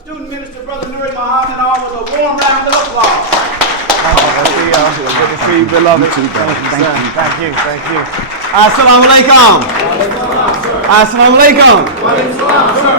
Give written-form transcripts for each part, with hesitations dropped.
student minister, Brother Nuri Muhammad, all with a warm round of applause. Good to see you, beloved. Thank you. Assalamu alaikum. Assalamu alaikum.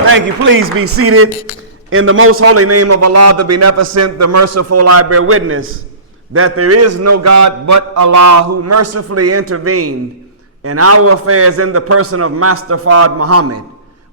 Thank you. Please be seated. In the most holy name of Allah, the beneficent, the merciful, I bear witness that there is no God but Allah, who mercifully intervened in our affairs in the person of Master Fard Muhammad.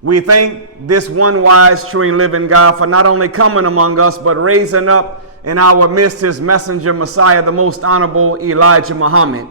We thank this one wise, true, and living God for not only coming among us, but raising up in our midst his messenger, Messiah, the most honorable Elijah Muhammad.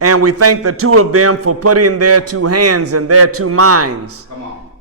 And we thank the two of them for putting their two hands and their two minds,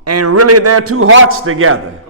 and really their two hearts together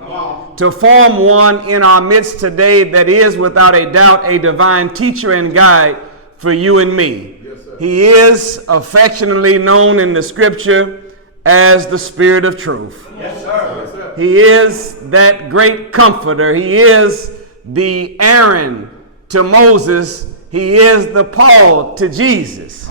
to form one in our midst today that is without a doubt a divine teacher and guide for you and me. Yes, he is affectionately known in the scripture as the Spirit of Truth. Yes, sir. Yes, sir. He is that great comforter. He is the Aaron to Moses. He is the Paul to Jesus.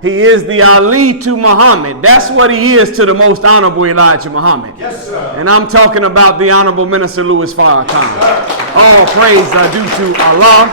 He is the Ali to Muhammad. That's what he is to the most honorable Elijah Muhammad. Yes, sir. And I'm talking about the Honorable Minister Louis Farrakhan. Yes, all praise are due to Allah.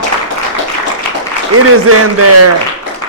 It is in their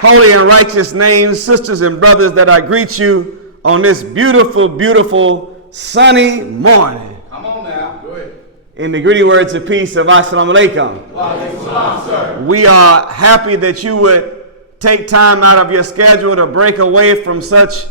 holy and righteous names, sisters and brothers, that I greet you on this beautiful, beautiful, sunny morning. Come on now. Go ahead. In the greeting words of peace of Assalamu alaikum. Wa alaikum salam, sir. We are happy that you would take time out of your schedule to break away from such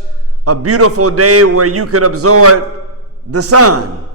a beautiful day where you could absorb the sun,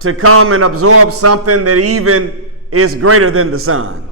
to come and absorb something that even is greater than the sun.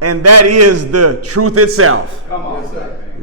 And that is the truth itself.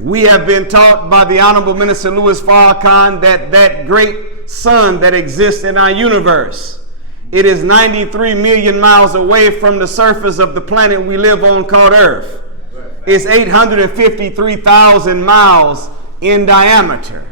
We have been taught by the Honorable Minister Louis Farrakhan that that great sun that exists in our universe, it is 93 million miles away from the surface of the planet we live on called Earth. It's 853,000 miles in diameter.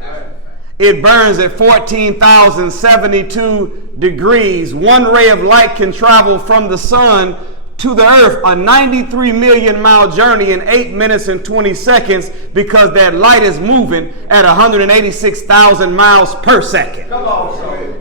It burns at 14,072 degrees. One ray of light can travel from the sun to the earth, a 93 million mile journey in 8 minutes and 20 seconds, because that light is moving at 186,000 miles per second.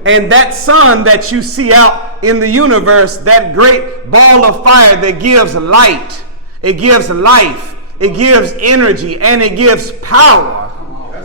And that sun that you see out in the universe, that great ball of fire that gives light, it gives life, it gives energy, and it gives power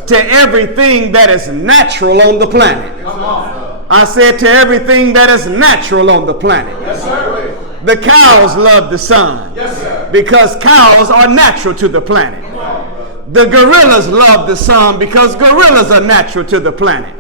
to everything that is natural on the planet. I said to everything that is natural on the planet. Yes, sir. The cows love the sun, yes, sir, because cows are natural to the planet. The gorillas love the sun because gorillas are natural to the planet.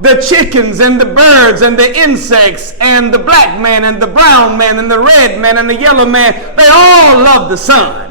The chickens and the birds and the insects and the black man and the brown man and the red man and the yellow man, they all love the sun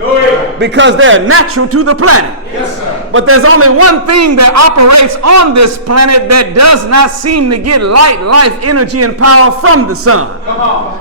because they're natural to the planet. Yes, sir. But there's only one thing that operates on this planet that does not seem to get light, life, energy, and power from the sun.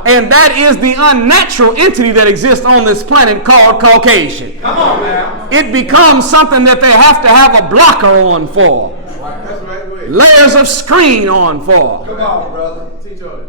And that is the unnatural entity that exists on this planet called Caucasian. Come on, man. It becomes something that they have to have a blocker on for. That's right. Layers of screen on for. Come on, brother. Teach on it.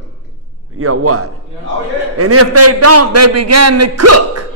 Yo, what? Oh, yeah. And if they don't, they begin to cook.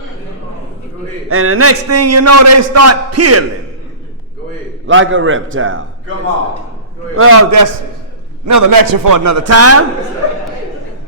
Go ahead. And the next thing you know, they start peeling. Go ahead. Like a reptile. Come on. Go ahead. Well, that's another lecture for another time.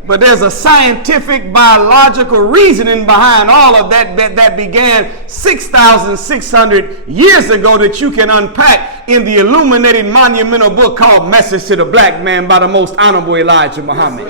But there's a scientific, biological reasoning behind all of that that began 6,600 years ago that you can unpack in the illuminated monumental book called Message to the Black Man by the most honorable Elijah Muhammad.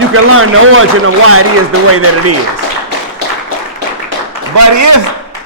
You can learn the origin of why it is the way that it is. But if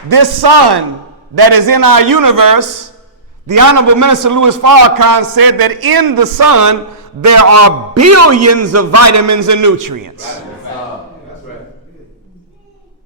this sun that is in our universe, the Honorable Minister Louis Farrakhan said that in the sun there are billions of vitamins and nutrients. That's right.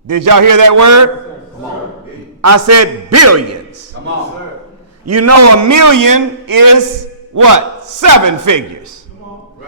Did y'all hear that word? Come on. I said billions. Come on. You know, a million is what? 7 figures.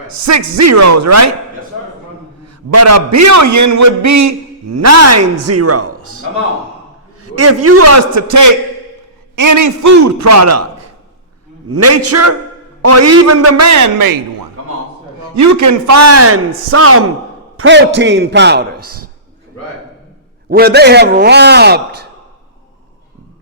6 zeros, right? Yes, sir. But a billion would be 9 zeros. Come on. If you was to take any food product, nature or even the man-made one, you can find some protein powders where they have robbed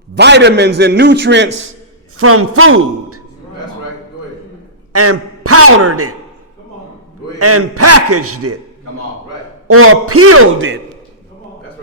vitamins and nutrients from food and powdered it and packaged it. Come on, right. Or peeled it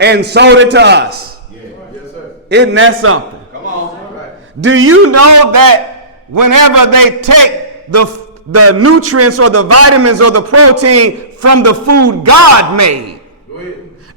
and sold it to us. Yeah. Yes, sir. Isn't that something? Come on, right. Do you know that whenever they take the nutrients or the vitamins or the protein from the food God made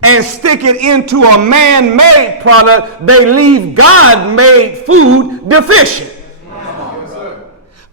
and stick it into a man-made product, they leave God-made food deficient?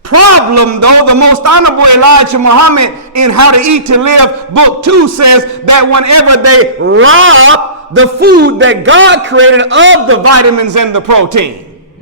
Problem though, the most honorable Elijah Muhammad in How to Eat to Live book 2 says that whenever they rob the food that God created of the vitamins and the protein,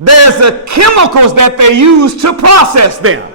there's the chemicals that they use to process them.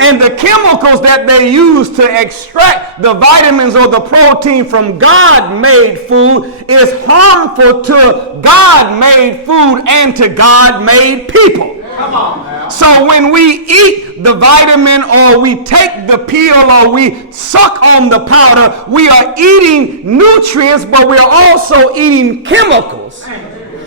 And the chemicals that they use to extract the vitamins or the protein from God-made food is harmful to God-made food and to God-made people. Come on now. So when we eat the vitamin or we take the pill or we suck on the powder, we are eating nutrients, but we're also eating chemicals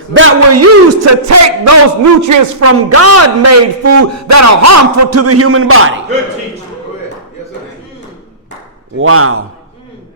that were used to take those nutrients from God-made food that are harmful to the human body. Good teacher. Go ahead. Yes, sir. Wow.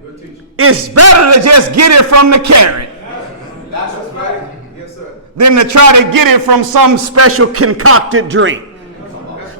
Good teacher. It's better to just get it from the carrot That's right. Yes, sir. than to try to get it from some special concocted drink.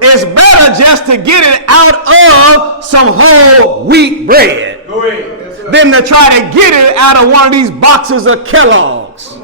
It's better just to get it out of some whole wheat bread Go ahead. Yes, sir. than to try to get it out of one of these boxes of Kellogg's.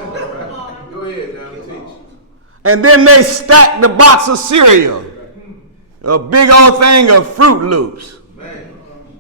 Go ahead now, teach. And then they stack the box of cereal, a big old thing of Fruit Loops. Man,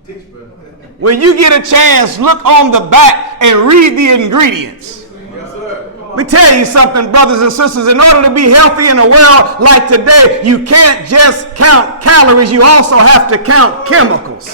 teach, brother. When you get a chance, look on the back and read the ingredients. Yes, sir. Let me tell you something, brothers and sisters. In order to be healthy in a world like today, you can't just count calories. You also have to count chemicals.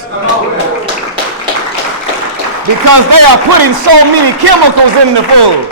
Because they are putting so many chemicals in the food.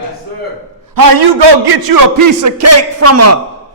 Yes, sir. How you go get you a piece of cake from a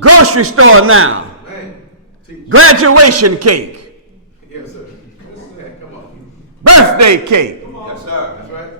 grocery store now? Man, teach. Graduation cake, Yes, sir. Come on. birthday cake. Yes, sir. That's right.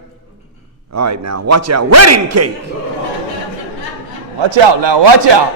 All right, now watch out. Wedding cake. Watch out now. Watch out.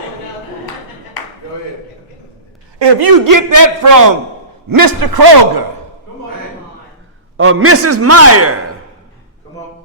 Go ahead. If you get that from Mr. Kroger Come on. or Mrs. Meyer Come on.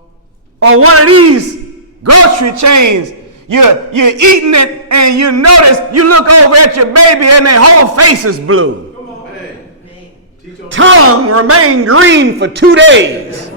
or one of these grocery chains, you're eating it and you notice, you look over at your baby and their whole face is blue. Come on. Man. Teach on. Tongue remain green for 2 days.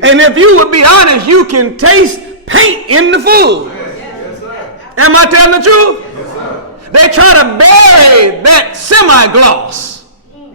And if you would be honest, you can taste paint in the food. Yes, sir. Am I telling the truth? Yes, sir. They try to bury that semi-gloss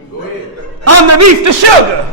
Go ahead. underneath the sugar.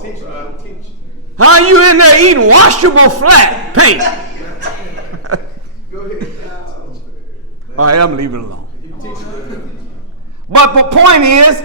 Teach, brother. Teach. How you in there eating washable flat paint? Go ahead. All right, I'm leaving it alone. You teach, brother. But the point is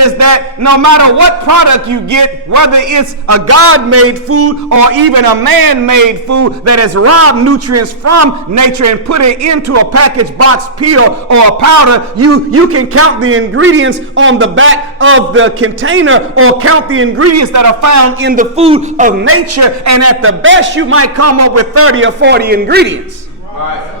that no matter what product you get, whether it's a God-made food or even a man-made food that has robbed nutrients from nature and put it into a packaged box pill or a powder, you can count the ingredients on the back of the container or count the ingredients that are found in the food of nature, and at the best you might come up with 30 or 40 ingredients. Right.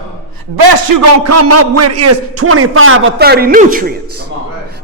Best you're going to come up with is 25 or 30 nutrients.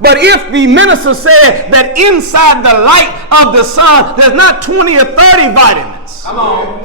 But if the minister said that inside the light of the sun, there's not 20 or 30 vitamins,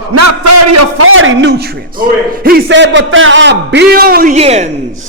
not 30 or 40 nutrients. He said, but there are billions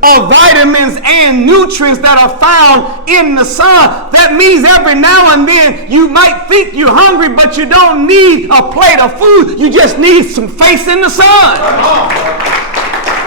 of vitamins and nutrients that are found in the sun. That means every now and then you might think you're hungry, but you don't need a plate of food. You just need some face in the sun.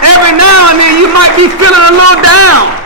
Every now and then you might be feeling a little down.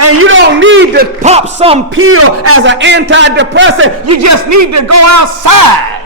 And you don't need to pop some pill as an antidepressant. You just need to go outside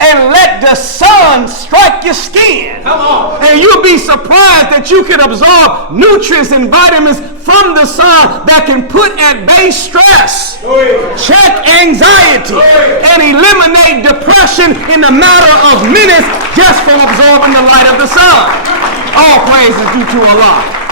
and let the sun strike your skin. And you'll be surprised that you can absorb nutrients and vitamins from the sun that can put at bay stress, check anxiety, and eliminate depression in a matter of minutes just from absorbing the light of the sun. All praise is due to Allah.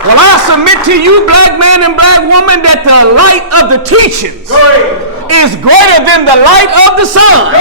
Well, I submit to you, black man and black woman, that the light of the teachings is greater than the light of the sun.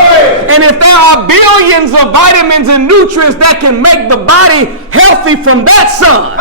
And if there are billions of vitamins and nutrients that can make the body healthy from that sun,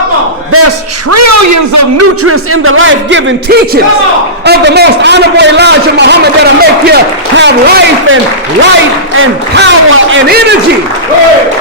there's trillions of nutrients in the life-giving teachings of the most honorable Elijah Muhammad that'll make you have life and light and power and energy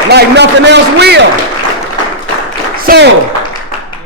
like nothing else will. So,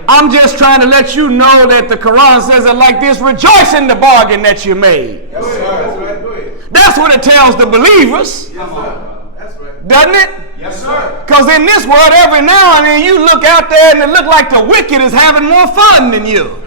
I'm just trying to let you know that the Quran says it like this: rejoice in the bargain that you made. Yes, sir. That's right. Go ahead. That's what it tells the believers. Yes, sir. That's right. Doesn't it? Yes, sir. Because in this world, every now and then you look out there and it look like the wicked is having more fun than you.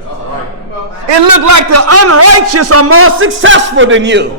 It look like the unrighteous are more successful than you.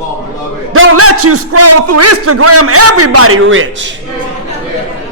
Don't let you scroll through Instagram. Everybody rich.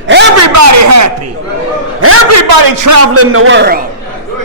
Everybody happy. Everybody traveling the world.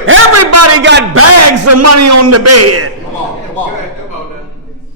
Everybody got bags of money on the bed. Come on.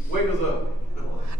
Wake us up.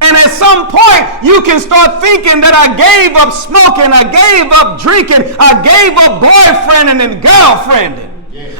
And at some point, you can start thinking that I gave up smoking, I gave up drinking, I gave up boyfriending and girlfriending.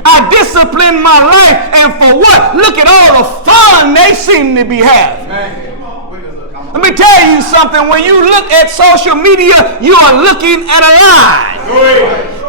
I disciplined my life, and for what? Look at all the fun they seem to be having. Let me tell you something. When you look at social media, you are looking at a lie.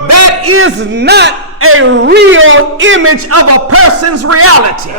That is not a real image of a person's reality.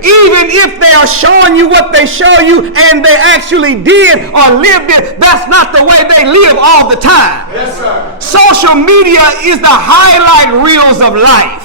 Even if they are showing you what they show you and they actually did or lived it, that's not the way they live all the time. Yes, sir. Social media is the highlight reels of life.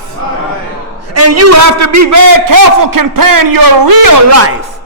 And you have to be very careful comparing your real life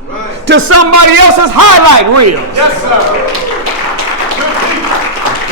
to somebody else's highlight reel. Yes, sir.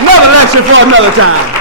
Another lecture for another time.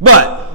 But,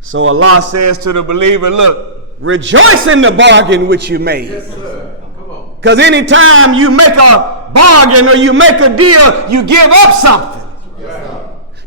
so Allah says to the believer, look, rejoice in the bargain which you made. Yes, sir. Come on. Because anytime you make a bargain or you make a deal, you give up something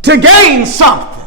to gain something.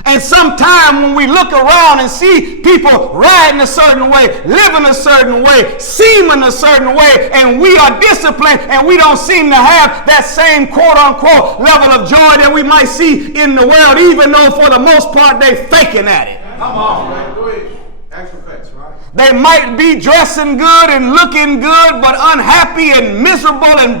And sometimes when we look around and see people riding a certain way, living a certain way, seeming a certain way, and we are disciplined and we don't seem to have that same quote-unquote level of joy that we might see in the world, even though for the most part they're faking at it. Come on, man. Go ahead. Actual facts, right? They might be dressing good and looking good, but unhappy and miserable and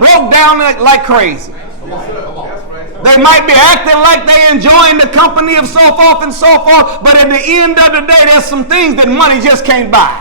broke down like crazy. Yes, sir. That's right. They might be acting like they enjoying the company of so forth and so forth, but at the end of the day, there's some things that money just can't buy.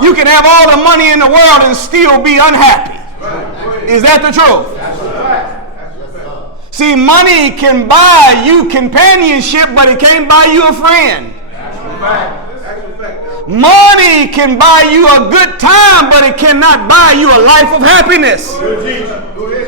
You can have all the money in the world and still be unhappy. Is that the truth? See, money can buy you companionship, but it can't buy you a friend. Money can buy you a good time, but it cannot buy you a life of happiness.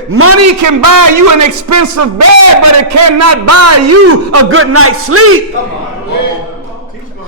Money can buy you an expensive bed, but it cannot buy you a good night's sleep.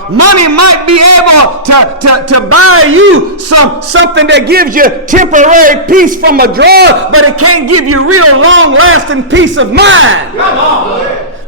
Money might be able to buy you something that gives you temporary peace from a drug, but it can't give you real long-lasting peace of mind.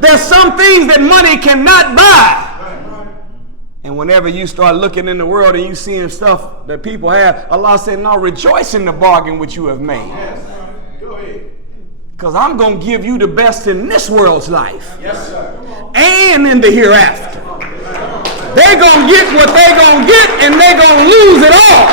There's some things that money cannot buy. And whenever you start looking in the world and you seeing stuff that people have, Allah said, no, rejoice in the bargain which you have made. Yes. Go ahead. Because I'm going to give you the best in this world's life. Yes, sir. And in the hereafter. They're going to get what they're going to get, and they're going to lose it all.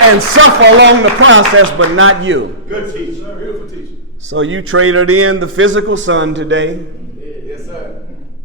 And suffer along the process, but not you. Good teaching. Beautiful teaching. So you traded in the physical sun today Yes, sir.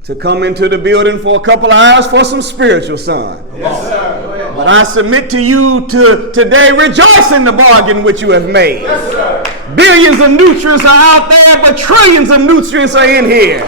to come into the building for a couple of hours for some spiritual sun. Yes, sir. Go ahead. But I submit to you to today, rejoice in the bargain which you have made. Yes, sir. Billions of nutrients are out there, but trillions of nutrients are in here.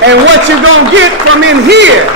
And what you're going to get from in here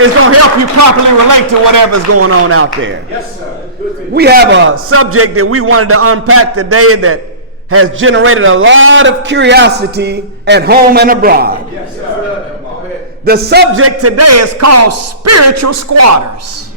is going to help you properly relate to whatever's going on out there. Yes, sir. Good. We have a subject that we wanted to unpack today that has generated a lot of curiosity at home and abroad. Yes, sir. Go ahead. The subject today is called spiritual squatters.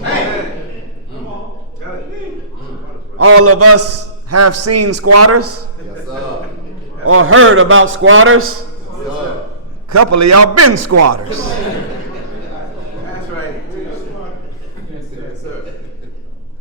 All of us have seen squatters or heard about squatters. A couple of y'all been squatters. That's right. Yes, sir.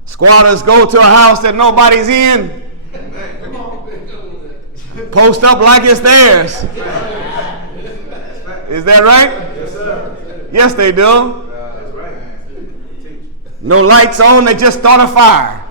Squatters go to a house that nobody's in, post up like it's theirs, Is that right? Yes, sir. Yes, they do. That's right. No lights on, they just start a fire.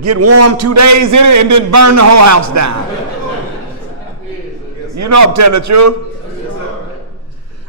Get warm 2 days in it and then burn the whole house down. You know I'm telling the truth.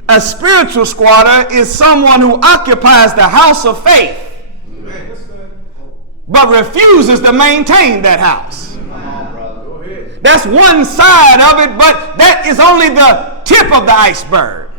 A spiritual squatter is someone who occupies the house of faith but refuses to maintain that house. That's one side of it, but that is only the tip of the iceberg.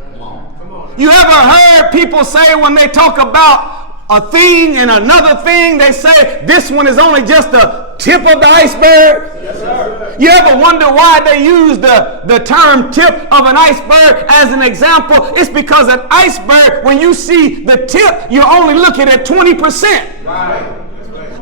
You ever heard people say when they talk about a thing and another thing, they say this one is only just the tip of the iceberg? Yes, sir. You ever wonder why they use the term tip of an iceberg as an example? It's because an iceberg, when you see the tip, you're only looking at 20%. Right.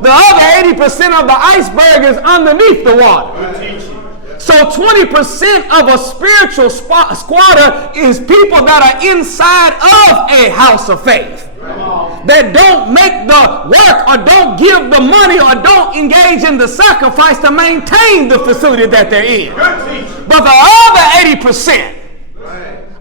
The other 80% of the iceberg is underneath the water. Good teaching. So 20% of a spiritual squatter is people that are inside of a house of faith. That don't make the work or don't give the money or don't engage in the sacrifice to maintain the facility that they're in. But the other 80%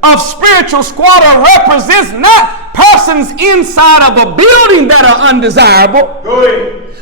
of spiritual squatter represents not persons inside of a building that are undesirable,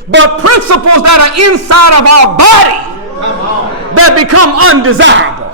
but principles that are inside of our body that become undesirable.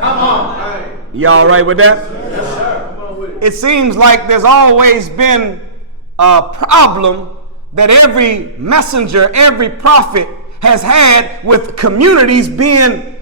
Y'all right with that? Yes, sir. Come on with it. It seems like there's always been a problem that every messenger, every prophet has had with communities being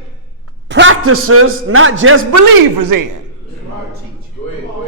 practitioners, not just believers in.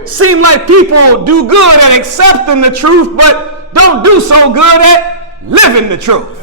Seem like people do good at accepting the truth, but don't do so good at living the truth.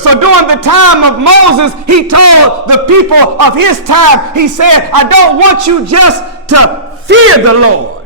So during the time of Moses, he told the people of his time, he said, I don't want you just to fear the Lord.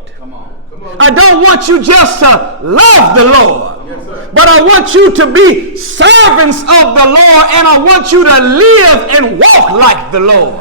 I don't want you just to love the Lord. But I want you to be servants of the Lord, and I want you to live and walk like the Lord.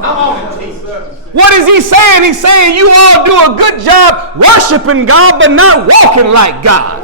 What is he saying? He's saying you all do a good job worshiping God, but not walking like God.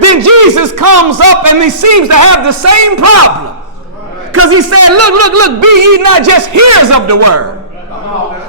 Then Jesus comes up and he seems to have the same problem. Because he said, look, be ye not just hearers of the word,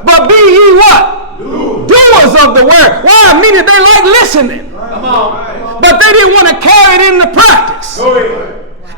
but be ye what? Doers of the word. Why? Meaning they like listening. But they didn't want to carry it into practice.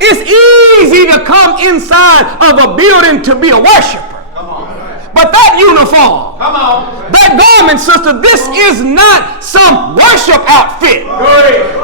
It's easy to come inside of a building to be a worshiper. But that uniform, that garment, sister, this is not some worship outfit.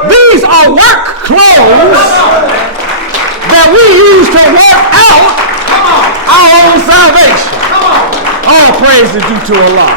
These are work clothes that we use to work out our own salvation. All praise is due to Allah.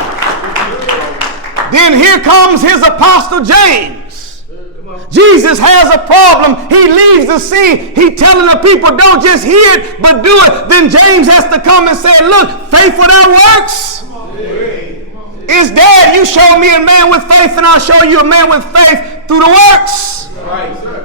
Then here comes his apostle James. Jesus has a problem. He leaves the scene. He telling the people, don't just hear it, but do it. Then James has to come and say, look, faith without works is dead. You show me a man with faith, and I'll show you a man with faith through the works.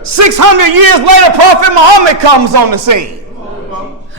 600 years later, Prophet Muhammad comes on the scene.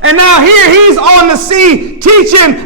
And now here he's on the scene teaching,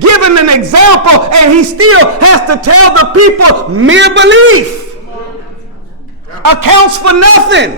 giving an example, and he still has to tell the people mere belief accounts for nothing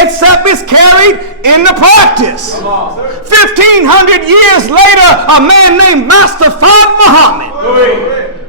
except it's carried in the practice. 1,500 years later, a man named Master Muhammad.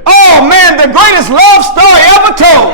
Oh man, the greatest love story ever told.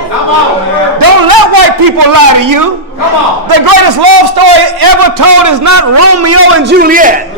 Don't let white people lie to you. The greatest love story ever told is not Romeo and Juliet.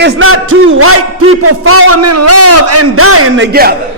It's not two white people falling in love and dying together.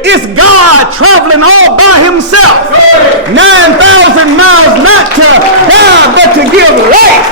It's God traveling all by himself 9,000 miles, not to die but to give life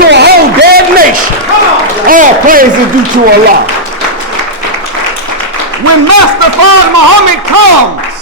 to a whole dead nation. All praise is due to Allah. When Master Muhammad comes,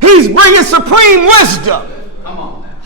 he's bringing supreme wisdom.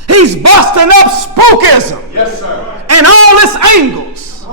He's busting up spookism and all its angles.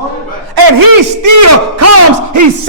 And he still comes. He's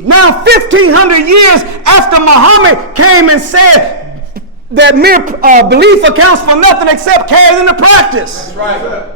now 1,500 years after Muhammad came and said that mere belief accounts for nothing except carried into practice. That's right.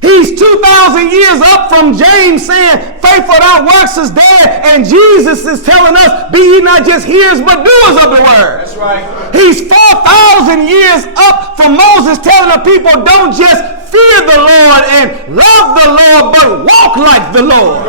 He's 2,000 years up from James saying faith without works is dead, and Jesus is telling us, be ye not just hearers but doers of the word. That's right. He's 4,000 years up from Moses telling the people, don't just fear the Lord and love the Lord, but walk like the Lord.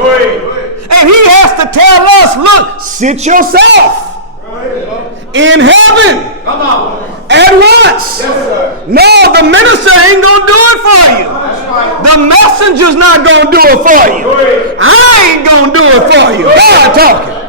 And he has to tell us, look, sit yourself in heaven at once. No, the minister ain't going to do it for you. The messenger's not going to do it for you. I ain't going to do it for you. God talking.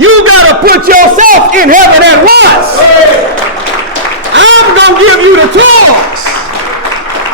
You got to put yourself in heaven at once. I'm going to give you the tools.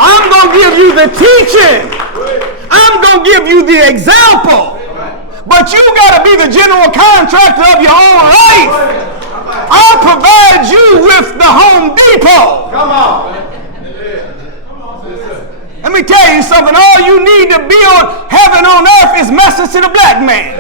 I'm going to give you the teaching. I'm going to give you the example. But you got to be the general contractor of your own life. I'll provide you with the Home Depot. Come on. Let me tell you something. All you need to build heaven on earth is message to the black man.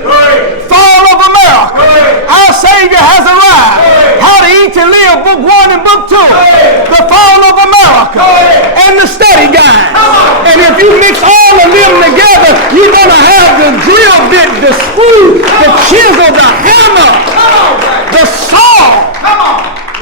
Fall of America. Our Savior has arrived. How to Eat and Live, book 1 and book 2. The Fall of America. And the study guide. And if you mix all of them together, you're going to have the drill bit, the screw, the chisel, the hammer, the saw.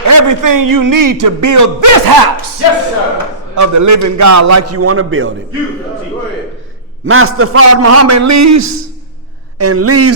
Everything you need to build this house. Yes, sir. Of the living God like you want to build it. Master Father Muhammad leaves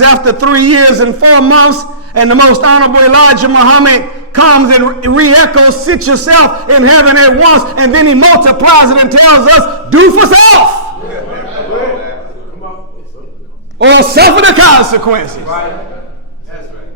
after 3 years and 4 months, and the most honorable Elijah Muhammad comes and re-echoes, sit yourself in heaven at once, and then he multiplies it and tells us, do for self. Or suffer the consequences. That's right.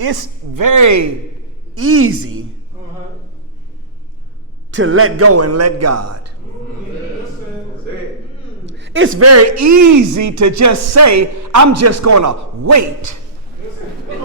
It's very easy to let go and let God. It's very easy to just say, I'm just going to wait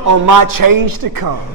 on my change to come.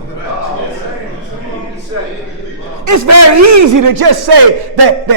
It's very easy to just say that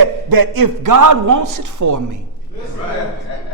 if God wants it for me,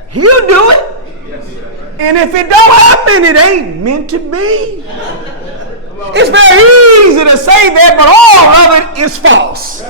He'll do it. And if it don't happen, it ain't meant to be. It's very easy to say that, but all of it is false.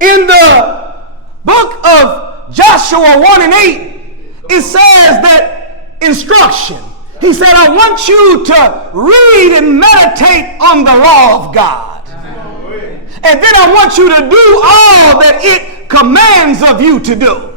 In the book of Joshua 1 and 8, it says that instruction. He said, I want you to read and meditate on the law of God. And then I want you to do all that it commands of you to do.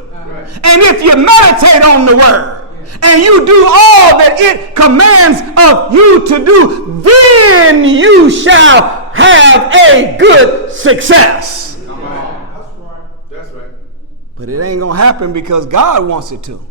And if you meditate on the word, and you do all that it commands of you to do, then you shall have a good success. That's right. But it ain't going to happen because God wants it to.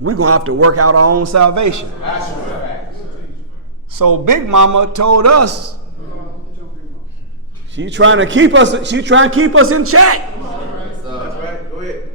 We're going to have to work out our own salvation. So Big Mama told us she's trying to keep us in check. That's right. Go ahead.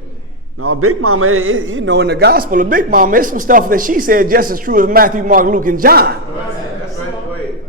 No, Big Mama, in the gospel of Big Mama, there's some stuff that she said just as true as Matthew, Mark, Luke, and John. That's right. Go ahead.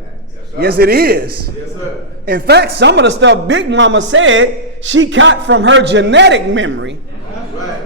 Yes, it is. Yes, sir. In fact, some of the stuff Big Mama said, she got from her genetic memory. That's right.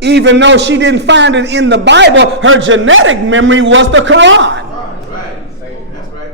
Even though she didn't find it in the Bible, her genetic memory was the Quran. That's right. That's right.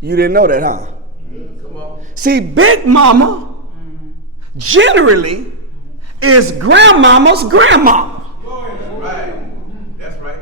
You didn't know that, huh? Come on. See, Big Mama generally is grandmama's grandmama. Right. That's right.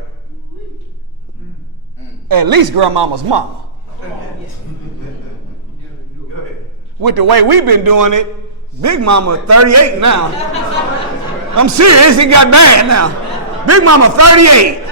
At least grandmama's mama. Go ahead. With the way we've been doing it, Big Mama 38 now. I'm serious, it got bad now. Big Mama 38.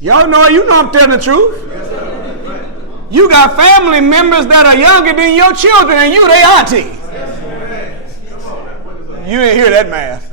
Y'all know, I'm telling the truth. You got family members that are younger than your children and you their auntie. You didn't hear that math.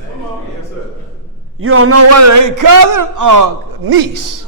You don't know whether they cousin or niece.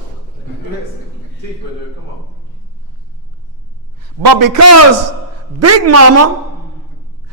But because Big Mama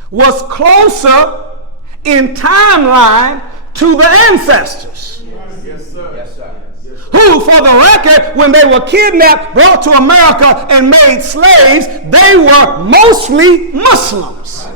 was closer in timeline to the ancestors. Yes, sir. Yes, sir. Who, for the record, when they were kidnapped, brought to America, and made slaves, they were mostly Muslims.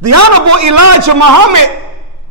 The Honorable Elijah Muhammad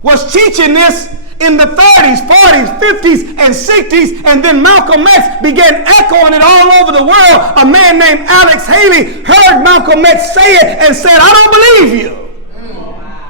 was teaching this in the 30s, 40s, 50s, and 60s, and then Malcolm X began echoing it all over the world. A man named Alex Haley heard Malcolm X say it and said, I don't believe you.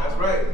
That's right.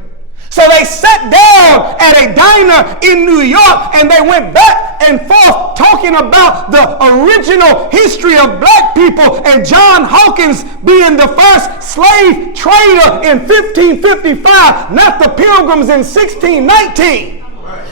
So they sat down at a diner in New York, and they went back and forth talking about the original history of black people and John Hawkins being the first slave trader in 1555, not the Pilgrims in 1619.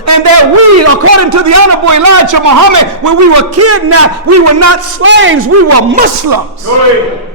And that we, according to the Honorable Elijah Muhammad, when we were kidnapped, we were not slaves, we were Muslims. Go ahead.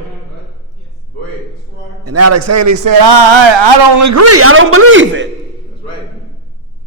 And Alex Haley said, I don't agree, I don't believe it. That's right.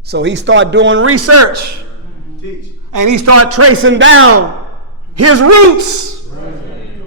So he started doing research. Teach. And he started tracing down his roots. That's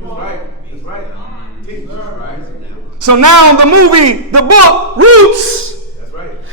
right. That's right. Teach. That's right. So now the movie, the book, Roots,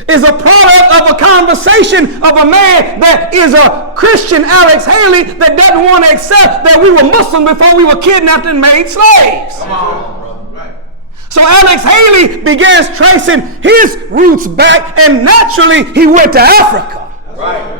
is a product of a conversation of a man that is a Christian, Alex Haley, that doesn't want to accept that we were Muslim before we were kidnapped and made slaves. Come on, brother. Right. So Alex Haley begins tracing his roots back, and naturally he went to Africa. Right.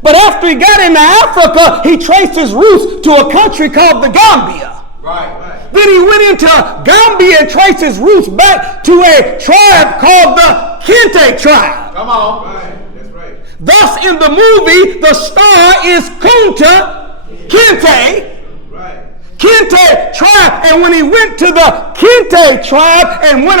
But after he got into Africa, he traced his roots to a country called the Gambia. Right. Then he went into Gambia and traced his roots back to a tribe called the Kente tribe. Come on. Right. That's right. Thus, in the movie, the star is Kunta Kinte. Right. Kente tribe. And when he went to the Kente tribe and went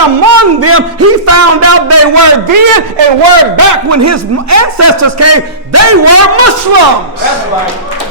among them, he found out they were then and were back when his ancestors came, they were Muslims. That's right.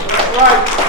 That's right.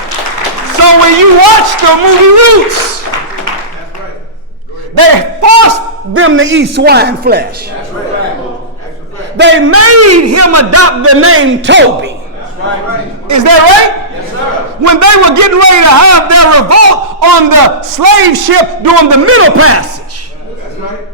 So when you watch the movie Roots, That's right. Go ahead. they forced them to eat swine flesh. That's right. That's right. They made him adopt the name Toby. That's right. Is that right? Yes, sir. When they were getting ready to have their revolt on the slave ship during the Middle Passage, That's right.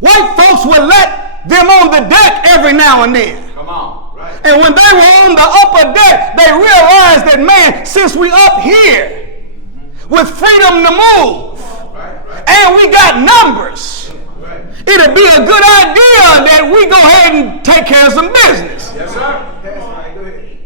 white folks would let them on the deck every now and then. Come on. Right. And when they were on the upper deck, they realized that, man, since we up here with freedom to move, and we got numbers, it'd be a good idea that we go ahead and take care of some business. Yes, sir. That's right. Go ahead.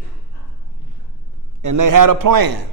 And they had a plan.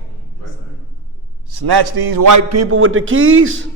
Snatch these white people with the keys,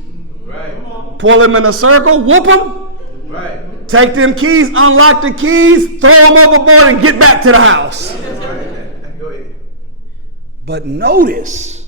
Right. pull them in a circle, whoop them, Right. take them keys, unlock the keys, throw them overboard, and get back to the house. Go ahead. But notice,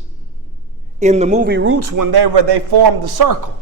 in the movie Roots, when they formed the circle,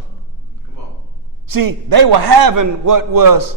Come on. see, they were having what was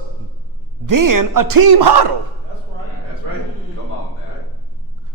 then a team huddle. That's right. That's right. Come on, man.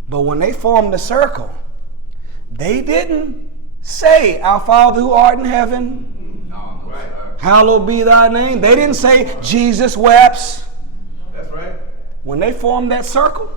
But when they formed the circle, they didn't say, "Our Father who art in heaven, No. Right. hallowed be thy name." They didn't say, "Jesus wept." That's right. When they formed that circle,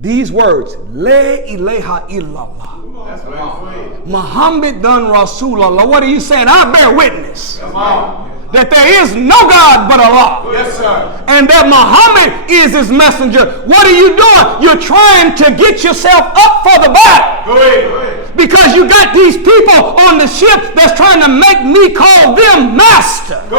these words, La ilaha illallah, That's right. Go ahead. Muhammad dun Rasulallah. What are you saying? I bear witness Come on. that there is no God but Allah. Yes, sir. And that Muhammad is his messenger. What are you doing? You're trying to get yourself up for the battle. Go ahead. Go ahead. Because you got these people on the ship that's trying to make me call them master. Go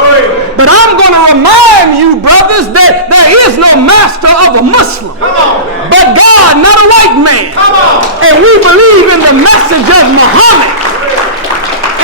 ahead. But I'm going to remind you, brothers, that there is no master of a Muslim. Come on, man. But God, not a white man. Come on. And we believe in the message of Muhammad.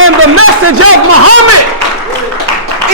And the message of Muhammad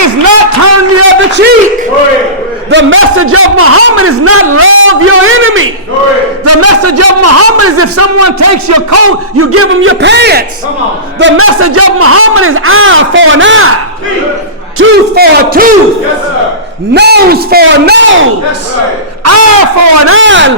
is not turn the other cheek. Go ahead. The message of Muhammad is not love your enemy. Go ahead. The message of Muhammad is if someone takes your coat, you give them your pants. Come on. The message of Muhammad is eye for an eye, tooth for a tooth, Yes, sir. nose for a nose, That's right. eye for an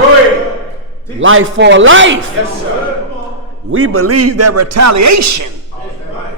Go eye, ahead. life for a life. Yes, sir. We believe that retaliation That's right.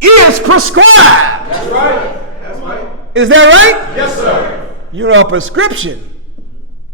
is prescribed. That's right. That's right. Is that right? Yes, sir. You know, a prescription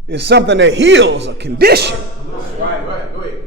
is something that heals a condition. That's right. Right. Go ahead.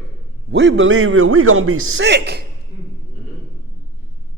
We believe that we're going to be sick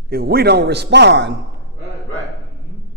if we don't respond Right. Right.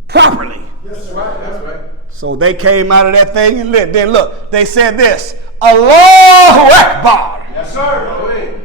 properly. That's right. That's right. So they came out of that thing and then look, they said this, Allahu Akbar. Yes, sir. Go ahead.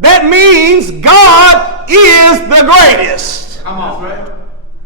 That means God is the greatest. Come on. That's right.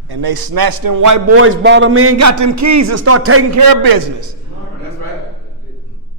And they snatched them white boys, brought them in, got them keys, and started taking care of business. That's right.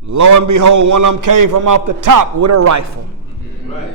Lo and behold, one of them came from off the top with a rifle. Right.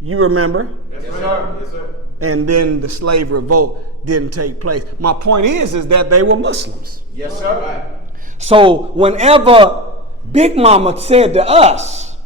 You remember? Yes, sir. Yes, sir. and then the slave revolt didn't take place. My point is that they were Muslims. Yes, sir. So whenever Big Mama said to us,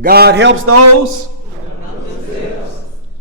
God helps those,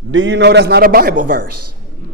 do you know that's not a Bible verse?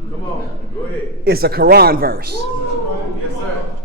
Come on, go ahead. It's a Quran verse. Yes, sir.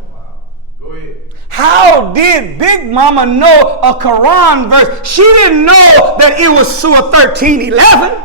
Go ahead. How did Big Mama know a Quran verse? She didn't know that it was Surah 13:11.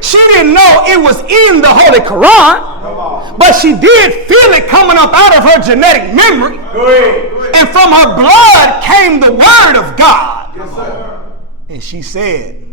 She didn't know it was in the Holy Quran, but she did feel it coming up out of her genetic memory. Go ahead. And from her blood came the word of God. Yes, sir. And she said,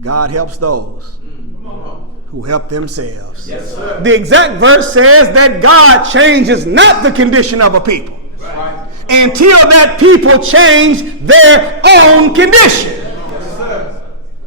God helps those who help themselves. Yes, sir. The exact verse says that God changes not the condition of a people Right. until that people change their own condition. Yes, sir.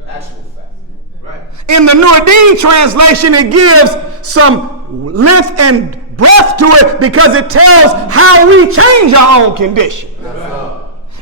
Actual fact. Right. In the New translation, it gives some length and breadth to it because it tells how we change our own condition.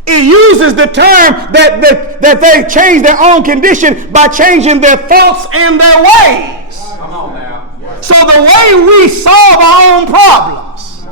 It uses the term that they change their own condition by changing their thoughts and their ways. Come on now. So the way we solve our own problems,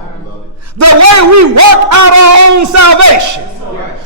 the way we work out our own salvation,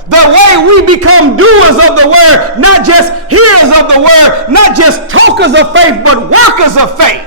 the way we become doers of the word, not just hearers of the word, not just talkers of faith, but workers of faith,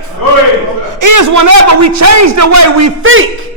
is whenever we change the way we think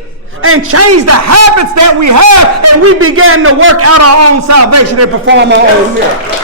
and change the habits that we have, and we begin to work out our own salvation and perform our own miracles.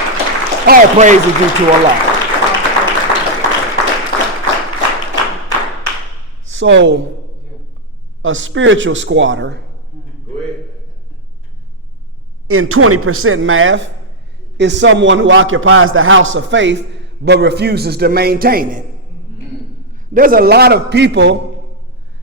All praise is due to Allah. So, a spiritual squatter in 20% math is someone who occupies the house of faith but refuses to maintain it. There's a lot of people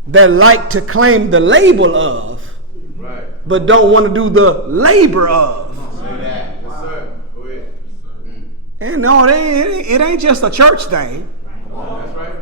that like to claim the label of, but don't want to do the labor of. Yes, sir. Go ahead. And no, it ain't just a church thing. That's right.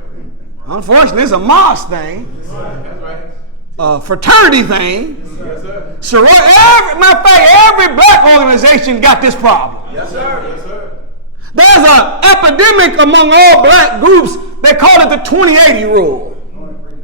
Unfortunately, it's a mosque thing, That's right. a fraternity thing. Yes, sir. Matter of fact, every black organization got this problem. Yes, sir. Yes, sir. There's an epidemic among all black groups. They call it the 20-80 rule.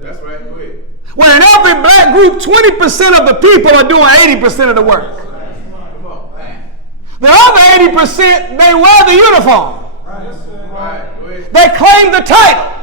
That's right. Go ahead. Where in every black group, 20% of the people are doing 80% of the work. Come on. The other 80%, they wear the uniform. Right. Go ahead. They claim the title.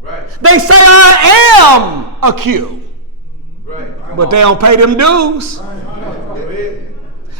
Right. They say, I am a Q. Right. But they don't pay them dues. Go ahead.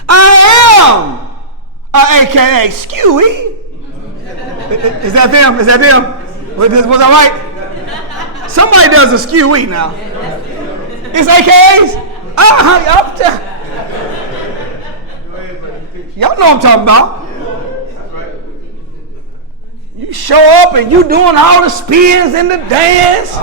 I am a AKA Skewy. Is that them? Is that them? Was that right? Somebody does a Skewy now. It's AKAs? Y'all know what I'm talking about. You show up and you doing all the spins and the dance.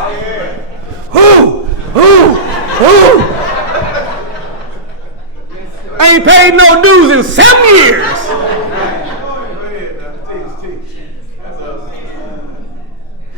Who? Ain't paid no dues in 7 years.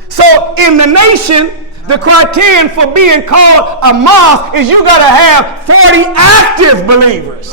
So in the nation, the criterion for being called a mosque is you got to have 40 active believers.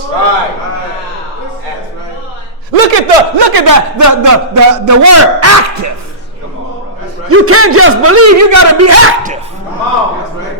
Look at the word active. You can't just believe, you got to be active.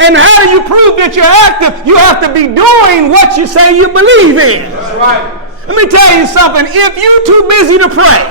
And how do you prove that you're active? You have to be doing what you say you believe in. Let me tell you something. If you're too busy to pray,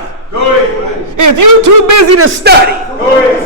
if you're too busy to study,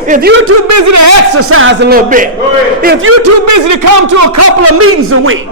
if you're too busy to exercise a little bit, if you're too busy to come to a couple of meetings a week,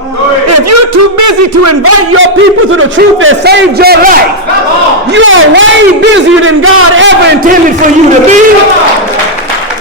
if you're too busy to invite your people to the truth that saved your life, you are way busier than God ever intended for you to be.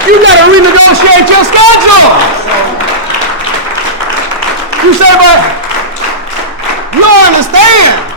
You got to renegotiate your schedule. You say, but you don't understand.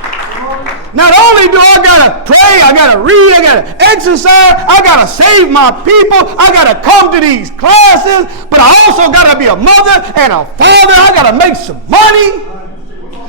Not only do I gotta pray, I gotta read, I gotta exercise, I gotta save my people, I gotta come to these classes, but I also gotta be a mother and a father, I gotta make some money.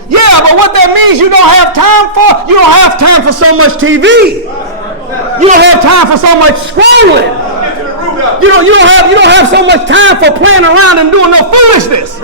Yeah, but what that means you don't have time for, you don't have time for so much TV. You don't have time for so much scrolling. You don't have have so much time for playing around and doing no foolishness.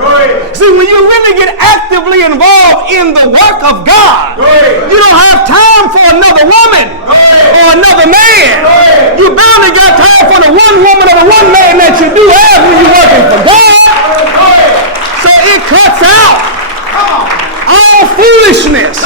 See, when you really get actively involved in the work of God, you don't have time for another woman or another man. You barely got time for the one woman or the one man that you do have when you're working for God. So it cuts out all foolishness.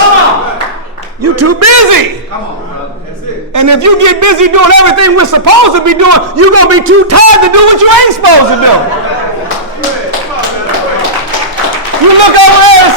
You too busy. And if you get busy doing everything we're supposed to be doing, you're going to be too tired to do what you ain't supposed to do. You look over there and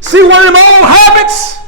see one of them old habits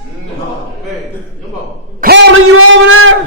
calling you over there.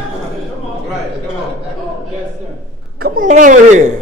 Come on over here.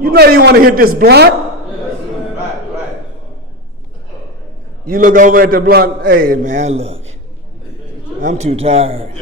You know you want to hit this blunt. You look over at the blunt. Hey, man, look. I'm too tired.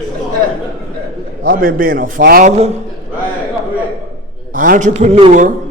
I've been being a father, entrepreneur.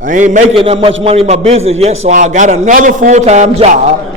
I ain't making that much money in my business yet, so I got another full-time job.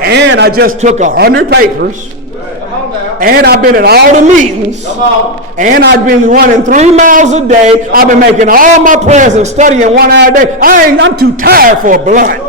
And I just took 100 papers. And I've been at all the meetings. And I've been running 3 miles a day. I've been making all my prayers and studying 1 hour a day. I'm too tired for a blunt.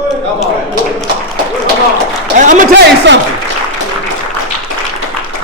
I'm going to tell you something.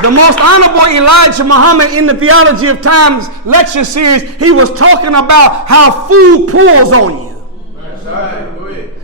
The most honorable Elijah Muhammad in the Theology of Times lecture series, he was talking about how food pulls on you.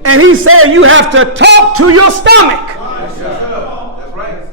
And he said you have to talk to your stomach. That's right.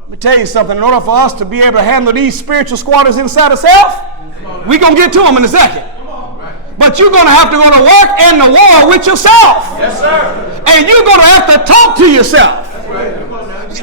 Let me tell you something. In order for us to be able to handle these spiritual squatters inside of self, we're going to get to them in a second. But you're going to have to go to work and the war with yourself. Yes, sir. And you're going to have to talk to yourself. That's right.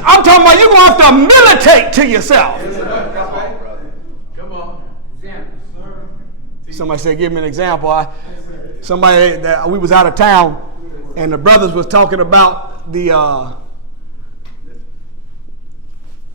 I'm talking about you're going to have to militate to yourself. Come on. Somebody said, give me an example. We was out of town, and the brothers was talking about the,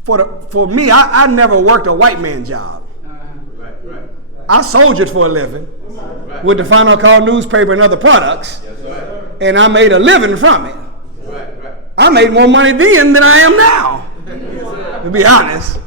for me, I never worked a white man job. Right. I soldiered for a living with the Final Call newspaper and other products, and I made a living from it. I made more money then than I am now, to be honest.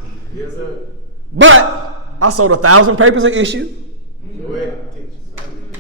But I sold 1,000 papers a issue.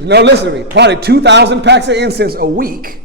No, listen to me. Probably 2,000 packs of incense a week.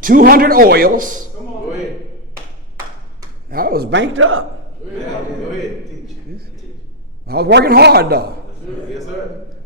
200 oils. I was banked up. I was working hard though.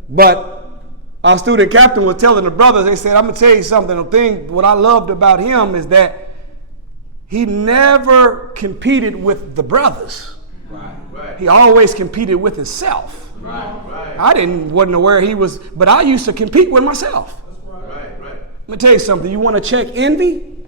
But our student captain was telling the brothers, they said, I'm going to tell you something. The thing, what I loved about him is that he never competed with the brothers. He always competed with himself. I wasn't aware he was, but I used to compete with myself. Let me tell you something. You want to check envy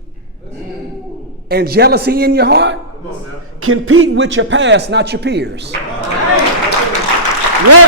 and jealousy in your heart? Compete with your past, not your peers. Work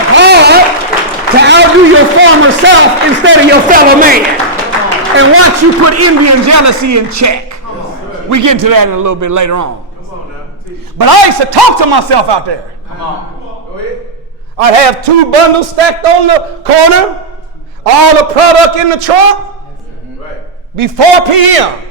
hard to outdo your former self instead of your fellow man. And watch you put envy and jealousy in check. We get into that in a little bit later on. But I used to talk to myself out there. I'd have 2 bundles stacked on the corner, all the product in the trunk, before 4 p.m.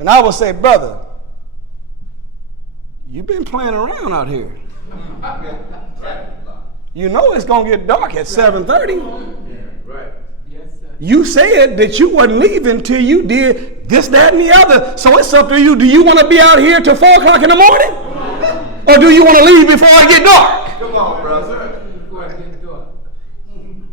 And I would say, brother, you've been playing around out here. You know it's going to get dark at 7:30. You said that you wasn't leaving till you did this, that, and the other. So it's up to you. Do you want to be out here till 4 o'clock in the morning? Or do you want to leave before it get dark? Come on, brother.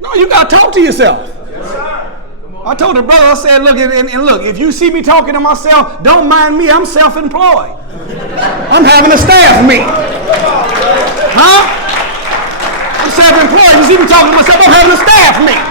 No, you got to talk to yourself. Yes, sir. I told the brother, I said, look, and look, if you see me talking to myself, don't mind me. I'm self-employed. I'm having a staff meeting. Huh? I'm self-employed. You see me talking to myself, I'm having a staff meeting.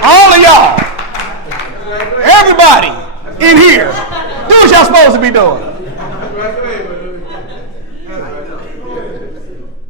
All of y'all, everybody in here, do what y'all supposed to be doing.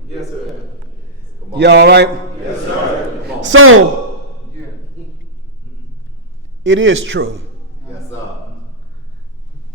Yes, sir. You all right? Yes, sir. So, it is true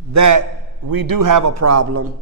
that we do have a problem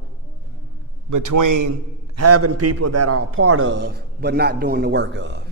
between having people that are a part of but not doing the work of.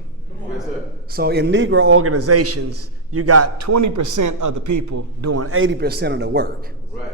Yes, sir. So in Negro organizations, you got 20% of the people doing 80% of the work. Right.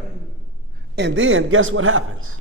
And then guess what happens?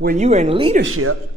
when you're in leadership,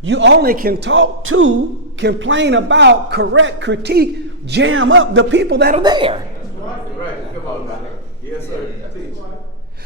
you only can talk to, complain about, correct, critique, jam up the people that are there. Right. Come on, man. Yes, sir. Teach.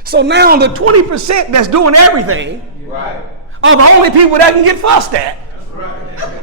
So now the 20% that's doing everything Right. are the only people that can get fussed at. Right.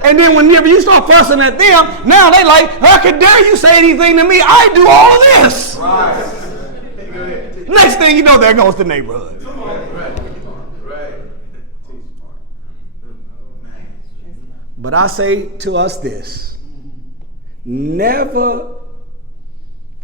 And then whenever you start fussing at them, now they like, how could dare you say anything to me? I do all of this. Right. Go ahead. Teach. Next thing you know, there goes the neighborhood. Right. Right. Teach. But I say to us this, never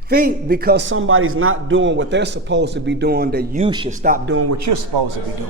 think because somebody's not doing what they're supposed to be doing that you should stop doing what you're supposed to be doing.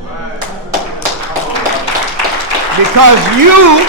Because you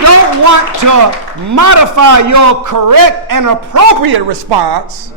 don't want to modify your correct and appropriate response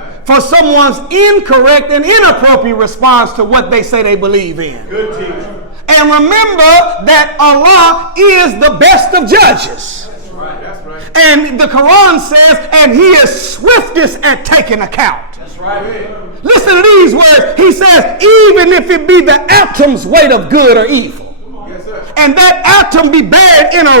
for someone's incorrect and inappropriate response to what they say they believe in. Good teacher. And remember that Allah is the best of judges. That's right. And the Quran says, and he is swiftest at taking account. That's right. Listen to these words. He says, even if it be the atom's weight of good or evil, Yes, sir. and that atom be buried in a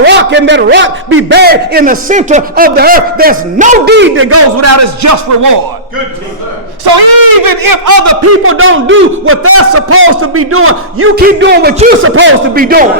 rock, and that rock be buried in the center of the earth, there's no deed that goes without its just reward. Good teacher. So even if other people don't do what they're supposed to be doing, you keep doing what you're supposed to be doing.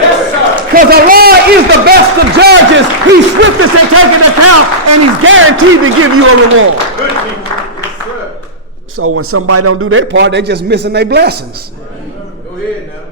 Because Allah is the best of judges. He's swiftest at taking account, and he's guaranteed to give you a reward. Good teacher. Yes, sir. So when somebody don't do their part, they're just missing their blessings. Go ahead now.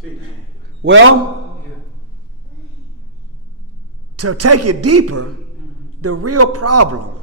Teach. Well, to take it deeper, the real problem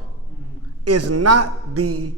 is not the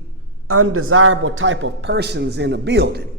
undesirable type of persons in a building.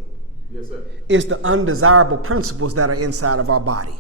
Yes, sir. It's the undesirable principles that are inside of our body.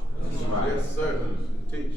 Yes, sir. Teach.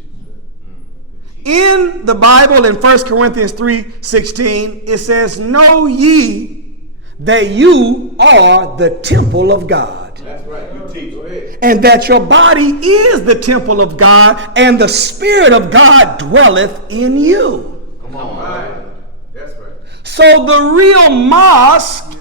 In the Bible, in 1 Corinthians 3:16, it says, know ye that you are the temple of God. That's right. You teach. Go ahead. And that your body is the temple of God, and the Spirit of God dwelleth in you. Come on. Right. That's right. So the real mosque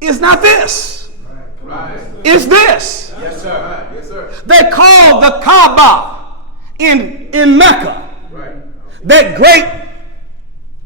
is not this. Right. It's this. Yes, sir. Right. Yes, sir. They call the Kaaba in Mecca, Right. that great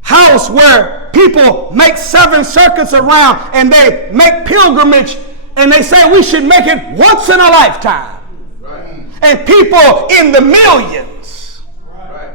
house where people make 7 circuits around and they make pilgrimage, and they say we should make it once in a lifetime. Right. And people in the millions Right.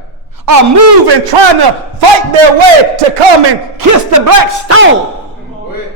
are moving, trying to fight their way to come and kiss the black stone. Go ahead.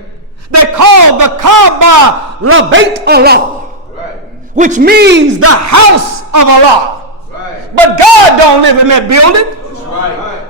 They call the Kaaba La Bayt Allah, Right. which means the house of Allah. Right. But God don't live in that building. That's right.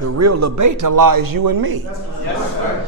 The real La Bayt Allah is you and me. Yes, sir.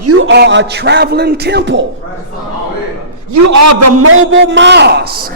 You are a traveling temple. Go ahead. You are the mobile mosque.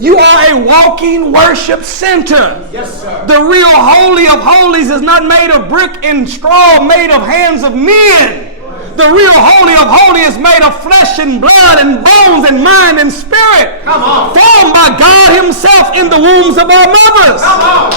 You are a walking worship center. Yes, sir. The real Holy of Holies is not made of brick and straw, made of hands of men. The real Holy of Holies is made of flesh and blood and bones and mind and spirit. Come on. Formed by God himself in the wombs of our mothers. Come on.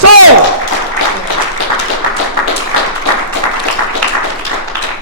So,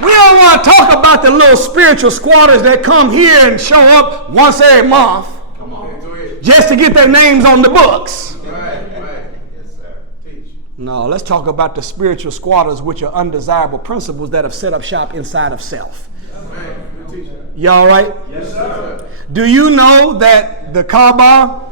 we don't want to talk about the little spiritual squatters that come here and show up once every month Come on. Go ahead. just to get their names on the books. Right. Right. Yes, sir. Teach. No, let's talk about the spiritual squatters, which are undesirable principles that have set up shop inside of self. Man, good teacher. You all right? Yes, sir. Do you know that the Kaaba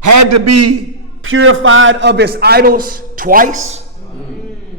had to be purified of its idols twice?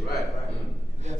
Right.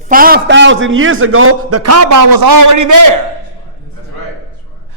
5,000 years ago, the Kaaba was already there. That's right.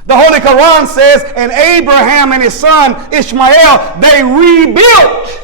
The Holy Quran says, and Abraham and his son Ishmael, they rebuilt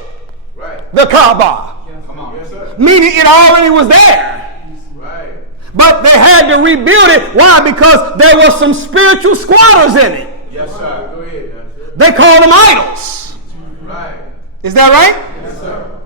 Right. the Kaaba. Come on. Yes, sir. Meaning it already was there. Right. But they had to rebuild it. Why? Because there were some spiritual squatters in it. Yes, sir. Go ahead. Now, sir. They called them idols. Right. Is that right? Yes, sir.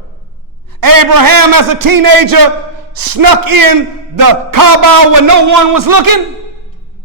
Abraham, as a teenager, snuck in the Kaaba when no one was looking.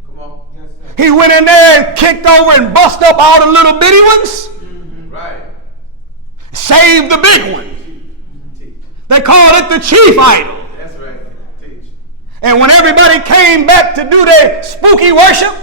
Come on. Yes, sir. He went in there and kicked over and bust up all the little bitty ones. Right. Saved the big one. Teach. They called it the chief idol. That's right. Teach. And when everybody came back to do their spooky worship,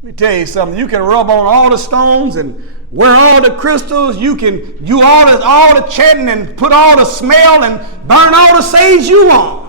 let me tell you something. You can rub on all the stones and wear all the crystals. You can do all the chanting and put all the smell and burn all the sage you want.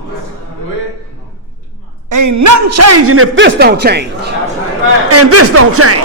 Ain't nothing changing if this don't change. And this don't change.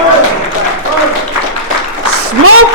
Smoke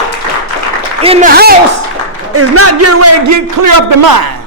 in the house is not getting ready to clear up the mind.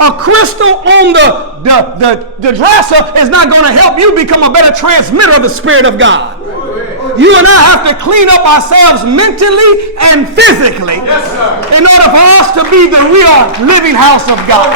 A crystal on the dresser is not going to help you become a better transmitter of the Spirit of God. You and I have to clean up ourselves mentally and physically in order for us to be the real living house of God.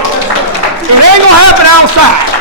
It ain't going to happen outside.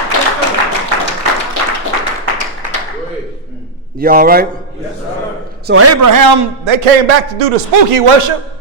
You all right? Yes, sir. So Abraham, they came back to do the spooky worship.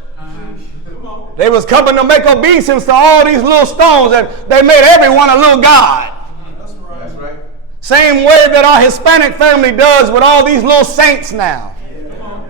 They was coming to make obeisance to all these little stones, and they made everyone a little god. That's right. That's right. Same way that our Hispanic family does with all these little saints now.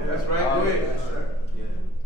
That's right. Go ahead.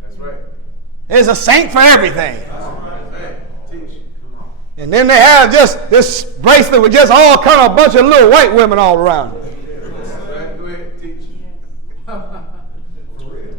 That's right. There's a saint for everything. And then they have just this bracelet with just all kind of bunch of little white women all around it.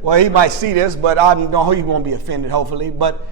Well, he might see this, but I know he won't be offended, hopefully. But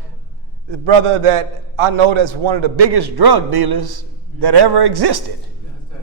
the brother that I know that's one of the biggest drug dealers that ever existed.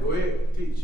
Go ahead, teach.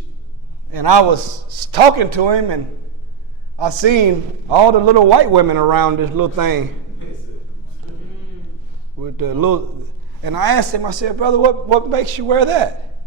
And I was talking to him, and I seen all the little white women around this little thing. With the little, and I asked him, I said, brother, what makes you wear that?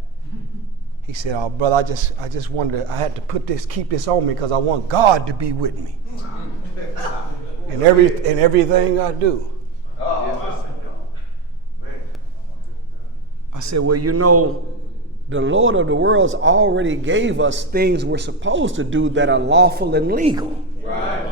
He said, oh, brother, I just wanted to, I had to keep this on me because I want God to be with me. In everything I do. I said, well, you know, the Lord of the worlds already gave us things we're supposed to do that are lawful and legal. Right.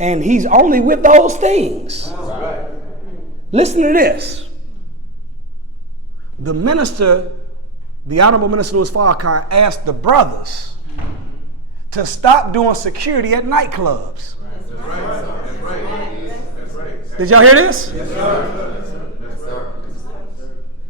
And he's only with those things. Right. Listen to this. The minister, the Honorable Minister Louis Farrakhan, asked the brothers to stop doing security at nightclubs. That's right. That's right. That's right. Did y'all hear this? Yes, sir. Yes, sir.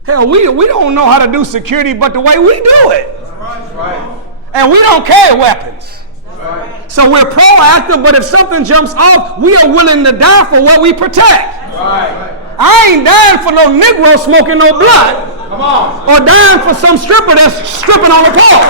Hell, we don't know how to do security but the way we do it. That's right. And we don't carry weapons. Right. So we're proactive, but if something jumps off, we are willing to die for what we protect. Right. I ain't dying for no Negro smoking no blood. Come on. Or dying for some stripper that's stripping on the pole.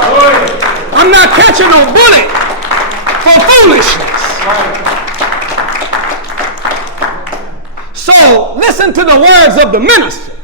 I'm not catching no bullet for foolishness. So listen to the words of the minister.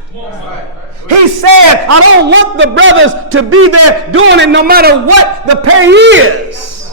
He said, I don't want the brothers to be there doing it no matter what the pay is.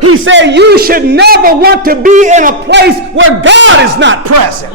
He said, you should never want to be in a place where God is not present.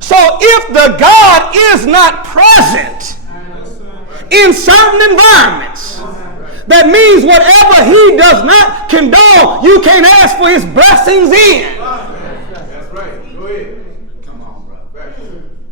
So if the God is not present in certain environments, that means whatever he does not condone, you can't ask for his blessings in. That's right. Go ahead. Come on, bro.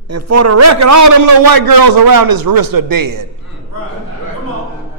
And for the record, all them little white girls around his wrist are dead. Right. Come on.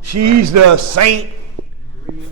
She's the saint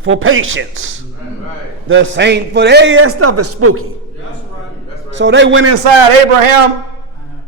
for patience. Right. The saint for that stuff is spooky. That's right. That's right. So they went inside Abraham,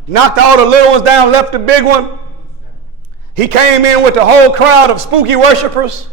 knocked all the little ones down, left the big one. He came in with the whole crowd of spooky worshipers.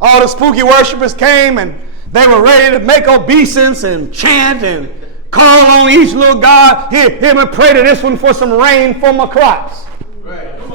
All the spooky worshipers came and they were ready to make obeisance and chant and call on each little god. Him and pray to this one for some rain for my crops.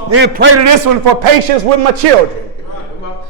Then pray to this one for patience with my children.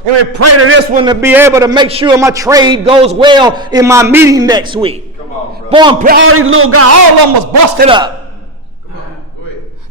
And then pray to this one to be able to make sure my trade goes well in my meeting next week. Boy, all these little guys, all of them was busted up.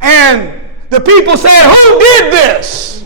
And the people said, who did this?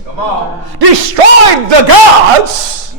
Destroyed the gods.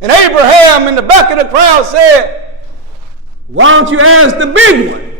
And Abraham in the back of the crowd said, why don't you ask the big one?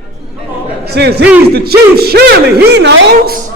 Since he's the chief, surely he knows.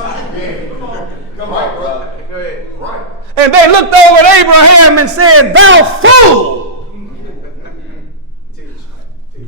And they looked over at Abraham and said, thou fool!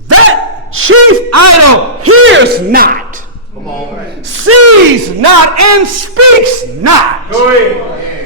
That chief idol hears not, sees not, and speaks not.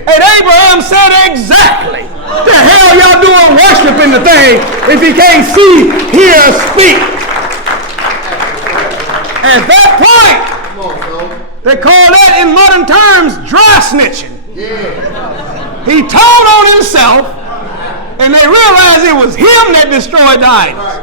And Abraham said, exactly. The hell y'all doing worshiping the thing if you can't see, hear, or speak? At that point, they call that in modern terms dry snitching. He told on himself, and they realized it was him that destroyed the idols.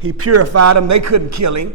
He purified them. They couldn't kill him.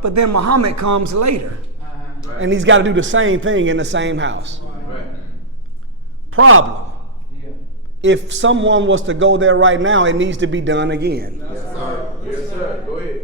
But then Muhammad comes later, and he's got to do the same thing in the same house. Problem. If someone was to go there right now, it needs to be done again.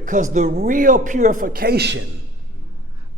Because the real purification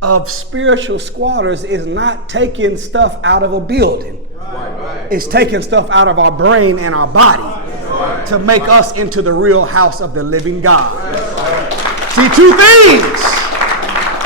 of spiritual squatters is not taking stuff out of a building. It's taking stuff out of our brain and our body to make us into the real house of the living God. See, two things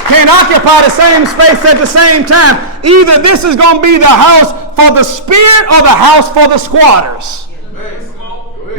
can't occupy the same space at the same time. Either this is going to be the house for the spirit or the house for the squatters.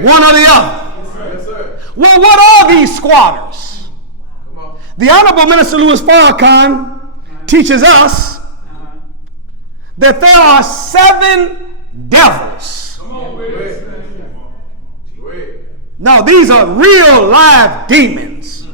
One or the other. Well, what are these squatters? The Honorable Minister Louis Farrakhan teaches us that there are 7 devils. Now, these are real live demons.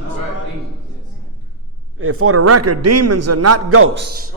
For the record, demons are not ghosts.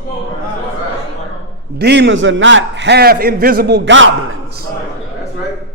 Demons are not half invisible goblins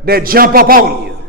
that jump up on you.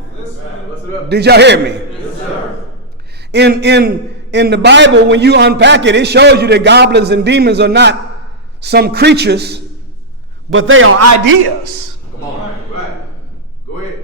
Did y'all hear me? In the Bible, when you unpack it, it shows you that goblins and demons are not some creatures, but they are ideas. Come on. Right. Go ahead.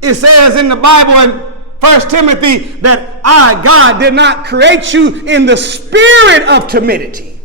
It says in the Bible in 1 Timothy that I, God, did not create you in the spirit of timidity,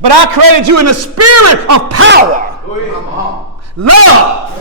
but I created you in the spirit of power, love,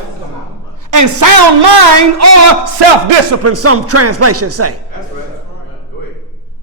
and sound mind, or self-discipline, some translations say.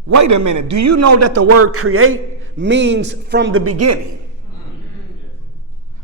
Wait a minute. Do you know that the word create means from the beginning?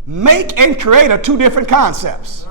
Make and create are two different concepts.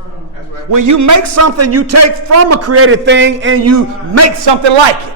When you make something, you take from a created thing and you make something like it.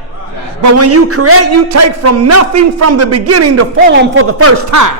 But when you create, you take from nothing from the beginning to form for the first time.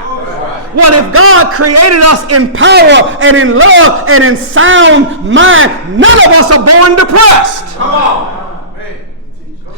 What if God created us in power and in love and in sound mind? None of us are born depressed.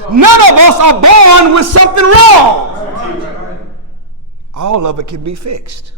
None of us are born with something wrong. All of it can be fixed.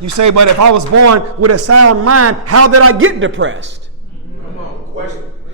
You say, but if I was born with a sound mind, how did I get depressed?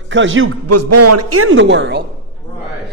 Because you was born in the world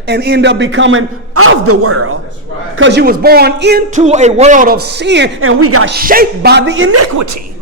and end up becoming of the world, because you was born into a world of sin and we got shaped by the iniquity.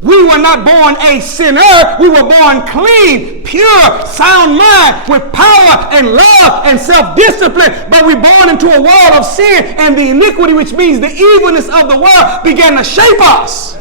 We were not born a sinner. We were born clean, pure, sound mind with power and love and self-discipline. But we were born into a world of sin, and the iniquity, which means the evilness of the world, began to shape us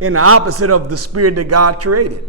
in the opposite of the spirit that God created.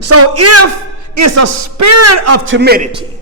So if it's a spirit of timidity,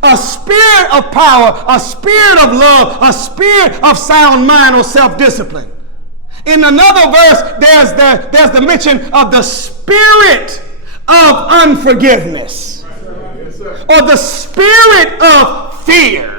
a spirit of power, a spirit of love, a spirit of sound mind or self-discipline, in another verse, there's the mention of the spirit of unforgiveness or the spirit of fear.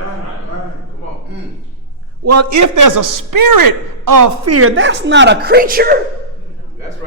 Well, if there's a spirit of fear, that's not a creature.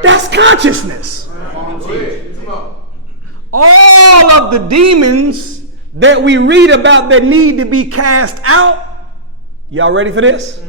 That's consciousness. All of the demons that we read about that need to be cast out, y'all ready for this?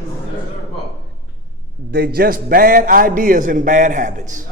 They just bad ideas and bad habits.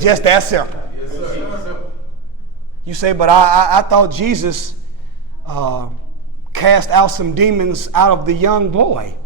Just that simple. You say, but I thought Jesus cast out some demons out of the young boy.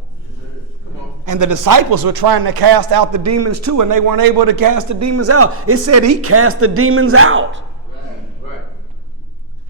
And the disciples were trying to cast out the demons too, and they weren't able to cast the demons out. It said he cast the demons out.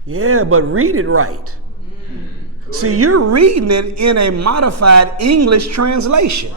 Yeah, but read it right. See, you're reading it in a modified English translation.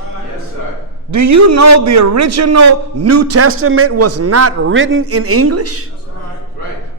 Do you know the original New Testament was not written in English?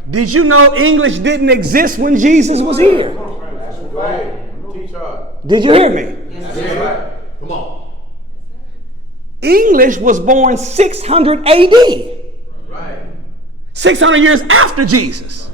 Did you know English didn't exist when Jesus was here? Did you hear me? Come on. English was born 600 AD. 600 years after Jesus.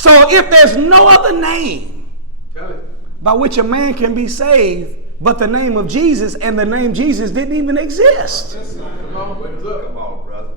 So if there's no other name Tell it. by which a man can be saved but the name of Jesus, and the name Jesus didn't even exist. Come on, look. Come on, brother.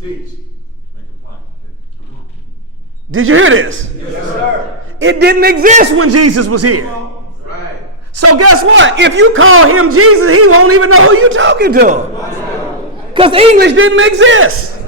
Teach. Did you hear this? Yes, sir. It didn't exist when Jesus was here. Right. So guess what? If you call him Jesus, he won't even know who you're talking to. Because English didn't exist.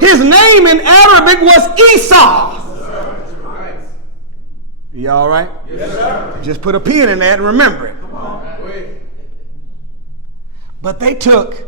His name in Arabic was Esau. Right. You all right? Yes, sir. Just put a pin in that and remember it. Come on. Wait. But they took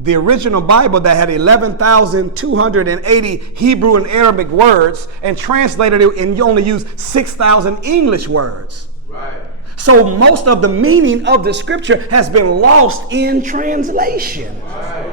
the original Bible that had 11,280 Hebrew and Arabic words and translated it, and you only used 6,000 English words. Right. So most of the meaning of the scripture has been lost in translation. Right.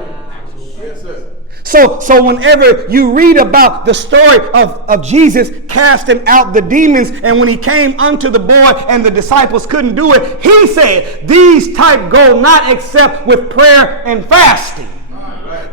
Yes, sir. So whenever you read about the story of Jesus casting out the demons, and when he came unto the boy and the disciples couldn't do it, he said, these type go not except with prayer and fasting.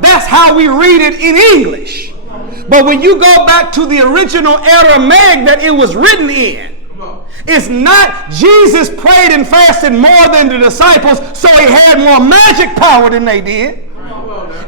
That's how we read it in English. But when you go back to the original Aramaic that it was written in, it's not Jesus prayed and fasted more than the disciples, so he had more magic power than they did.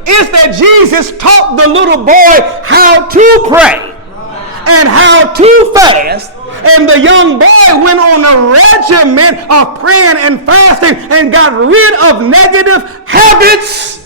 It's that Jesus taught the little boy how to pray and how to fast, and the young boy went on a regimen of praying and fasting and got rid of negative habits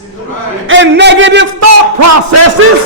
and negative thought processes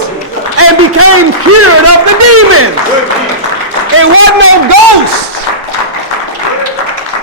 and became cured of the demons. It wasn't no ghosts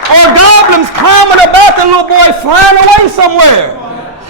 or goblins climbing about the little boy flying away somewhere.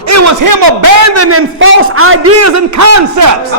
It was him abandoning false ideas and concepts.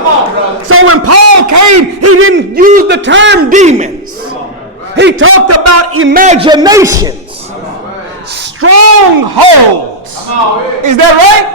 So when Paul came, he didn't use the term demons. He talked about imaginations, strongholds. Is that right?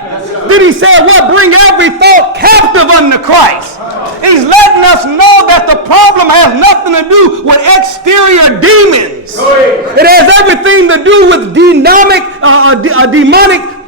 Then he said, what? Bring every thought captive unto Christ. He's letting us know that the problem has nothing to do with exterior demons. It has everything to do with demonic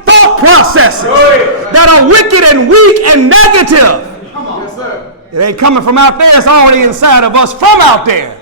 thought processes that are wicked and weak and negative. Yes, sir. It ain't coming from out there, it's already inside of us from out there.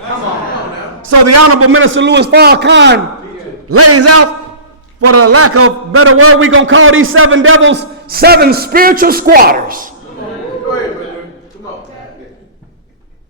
So the Honorable Minister Louis Farrakhan lays out, for the lack of better word, we're going to call these 7 devils 7 spiritual squatters. Go ahead, brother. Come on.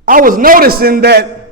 I was noticing that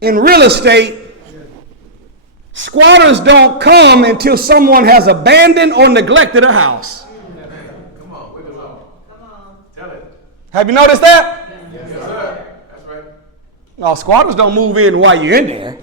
in real estate, squatters don't come until someone has abandoned or neglected a house. Come on. Wake us up. Come on. Tell it. Have you noticed that? Yes, sir. That's right. No, squatters don't move in while you're in there.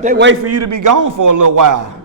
They wait for you to be gone for a little while.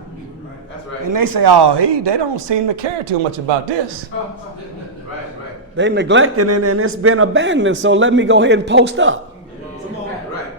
That's right. And they say, oh, they don't seem to care too much about this. Right. They neglected it and it's been abandoned, so let me go ahead and post up. Come on. Right.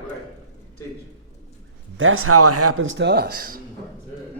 Teach. That's how it happens to us.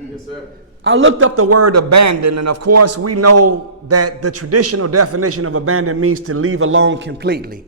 Yes, sir. I looked up the word abandon, and of course we know that the traditional definition of abandon means to leave alone completely.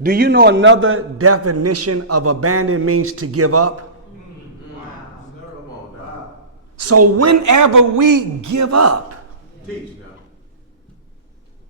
Do you know another definition of abandon means to give up? So whenever we give up, Teach now.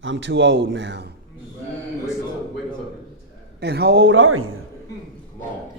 I'm too old now. Wake us up. And how old are you? Come on.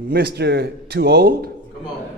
Mr. Too Old? Come on.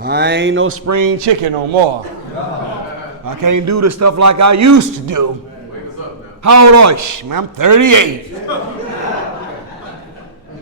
I ain't no spring chicken no more. I can't do the stuff like I used to do. Wake us up now. How old are you? I'm 38.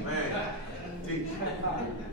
Man. Teach.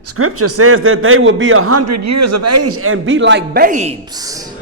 Scripture says that they will be 100 years of age and be like babes.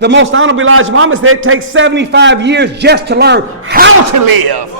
The most honorable Elijah Muhammad said it takes 75 years just to learn how to live.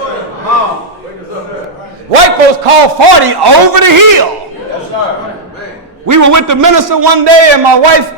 White folks call 40 over the hill. Yes, sir. Man. We were with the minister one day, and my wife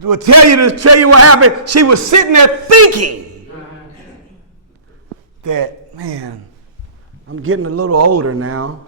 will tell you what happened. She was sitting there thinking that, man, I'm getting a little older now.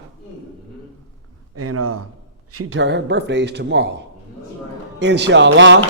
And her birthday is tomorrow. Inshallah.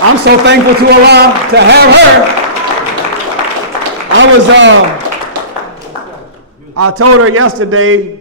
I'm so thankful to Allah to have her. I told her yesterday,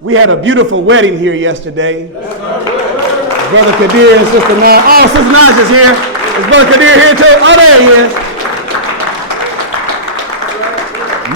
we had a beautiful wedding here yesterday. Brother Kadir and Sister Naj. Oh, Sister Naj is here. Is Brother Kadir here too? Oh, there he is.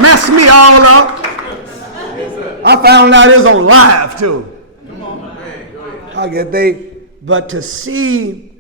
Messed me all up. I found out it was on live too. But to see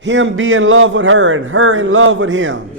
him be in love with her and her in love with him.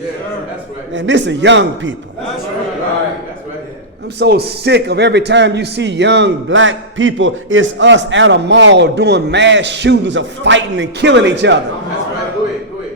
And this is young people. I'm so sick of every time you see young black people, it's us at a mall doing mass shootings of fighting and killing each other.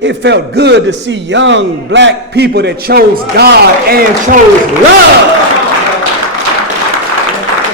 It felt good to see young black people that chose God and chose love.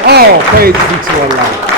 All praise be to Allah.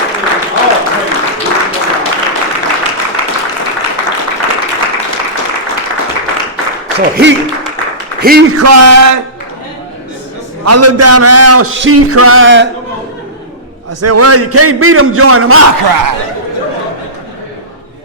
So he cried. I looked down the aisle, she cried. I said, well, you can't beat them, join them. I cried.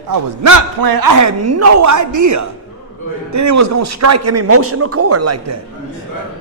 I was not playing. I had no idea that it was going to strike an emotional chord like that.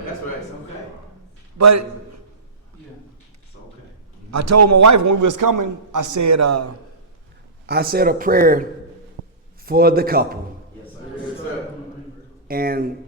That's right. It's okay. But I told my wife when we was coming, I said a prayer for the couple. Yes, sir. And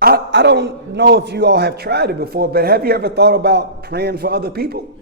I don't know if you all have tried it before, but have you ever thought about praying for other people?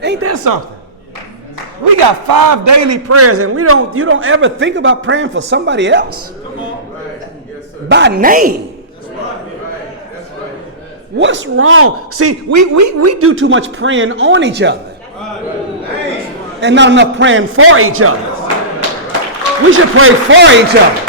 Ain't that something? We got 5 daily prayers, and you don't ever think about praying for somebody else by name. What's wrong? See, we do too much praying on each other and not enough praying for each other. We should pray for each other.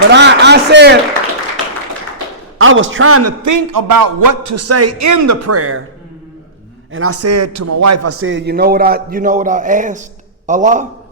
But I said, I was trying to think about what to say in the prayer. And I said to my wife, I said, you know what I asked Allah?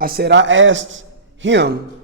I said, I asked him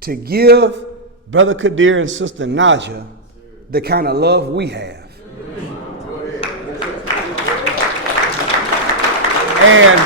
to give Brother Kadir and Sister Naja the kind of love we have. And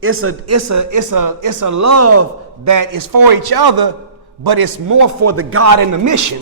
it's a love that is for each other, but it's more for the God and the mission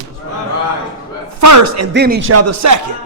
first, and then each other second.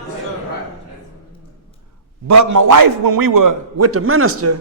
But my wife, when we were with the minister,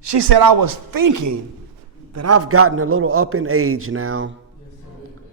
she said, I was thinking that I've gotten a little up in age now.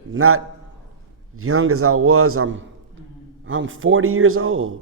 Not young as I was. I'm 40 years old.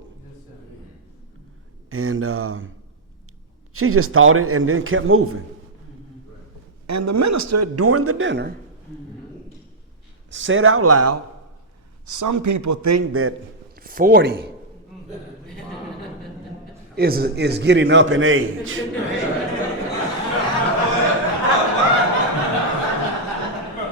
And she just thought it and then kept moving. And the minister, during the dinner, said out loud, some people think that 40 is getting up in age.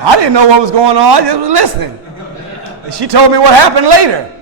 I didn't know what was going on. I just was listening. And she told me what happened later.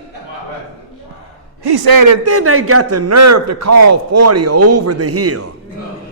He said, and then they got the nerve to call 40 over the hill.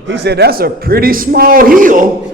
He said, that's a pretty small hill.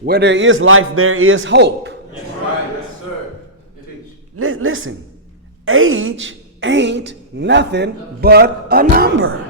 Where there is life, there is hope. Yes, sir. Listen, age ain't nothing but a number.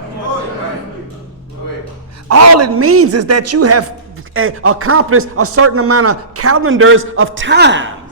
All it means is that you have accomplished a certain amount of calendars of time.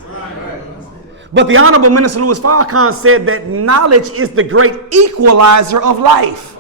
But the Honorable Minister Louis Farrakhan said that knowledge is the great equalizer of life.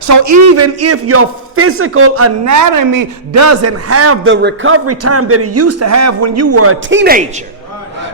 So even if your physical anatomy doesn't have the recovery time that it used to have when you were a teenager,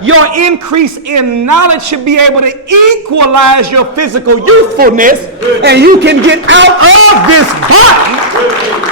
your increase in knowledge should be able to equalize your physical youthfulness, and you can get out of this body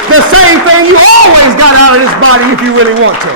the same thing you always got out of this body if you really want to.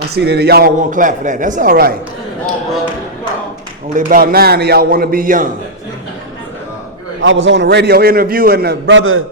I see that y'all won't clap for that. That's all right. Only about 9 of y'all want to be young. I was on a radio interview, and the brother,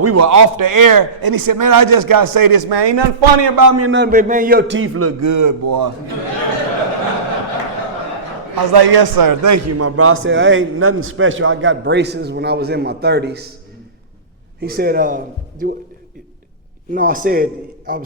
we were off the air, and he said, man, I just got to say this, man. Ain't nothing funny about me or nothing, but, man, your teeth look good, boy. I was like, yes, sir. Thank you, my bro. I said, I ain't nothing special. I got braces when I was in my 30s. He said, no, I was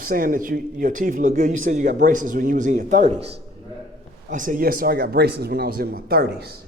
saying that your teeth look good. You said you got braces when you was in your 30s. I said, yes, sir. I got braces when I was in my 30s.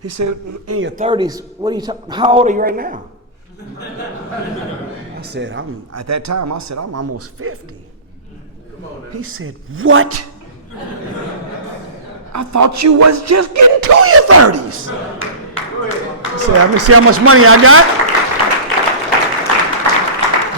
He said, in your 30s, what are you talking? How old are you right now? I said, at that time, I said, I'm almost 50. He said, what? I thought you was just getting to your 30s. I said, let me see how much money I got.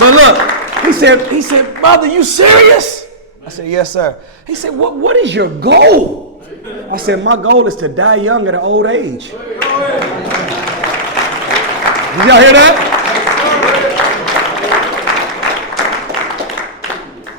But look, he said, brother, you serious? I said, yes, sir. He said, what is your goal? I said, my goal is to die young at an old age. Did y'all hear that?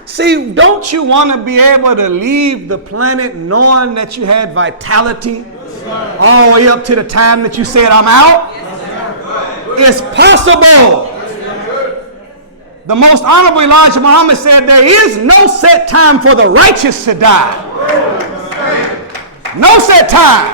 See, don't you want to be able to leave the planet knowing that you had vitality all the way up to the time that you said, I'm out? It's possible. The most honorable Elijah Muhammad said there is no set time for the righteous to die. No set time.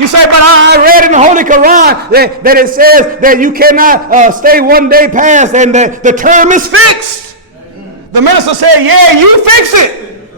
You say, but I read in the Holy Quran that it says that you cannot stay one day past and the term is fixed. The minister said, yeah, you fix it.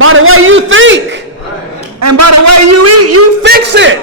By the way you think and by the way you eat, you fix it.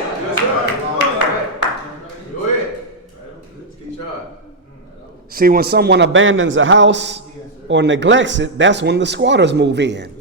See, when someone abandons a house or neglects it, that's when the squatters move in.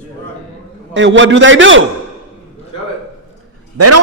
And what do? They don't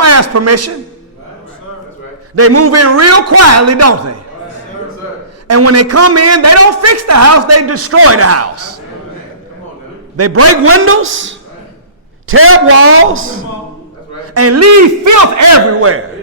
ask permission. They move in real quietly, don't they? And when they come in, they don't fix the house, they destroy the house. They break windows, tear up walls, and leave filth everywhere.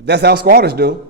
That's how squatters do.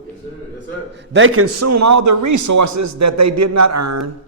They consume all the resources that they did not earn.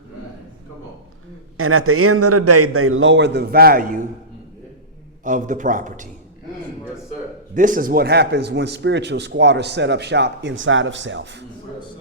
And at the end of the day, they lower the value of the property. Yes, sir. This is what happens when spiritual squatters set up shop inside of self. Yes,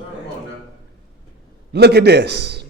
look at this.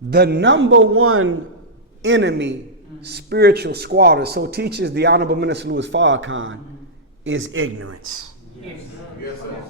The number one enemy spiritual squatters, so teaches the Honorable Minister Louis Farrakhan, is ignorance. Yes, sir.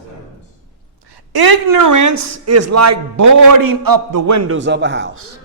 Ignorance is like boarding up the windows of a house.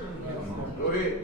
Go ahead.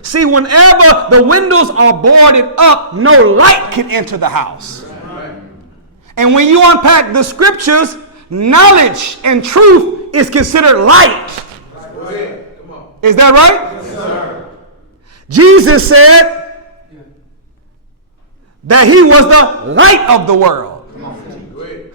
See, whenever the windows are boarded up, no light can enter the house. And when you unpack the scriptures, knowledge and truth is considered light. Is that right? Yes, sir. Jesus said that he was the light of the world.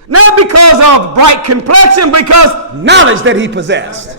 Not because of bright complexion, because knowledge that he possessed.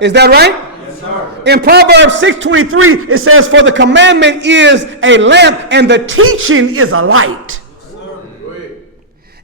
Is that right? In Proverbs 6:23, it says, for the commandment is a lamp and the teaching is a light.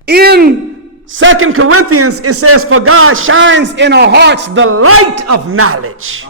In 2 Corinthians, it says, for God shines in our hearts the light of knowledge.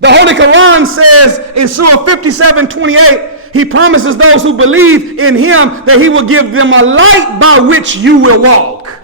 The Holy Quran says in Surah 57:28, he promises those who believe in him that he will give them a light by which you will walk.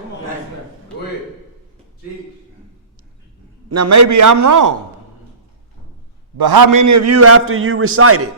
Now, maybe I'm wrong, but how many of you, after you recited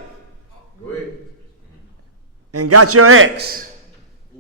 and got your X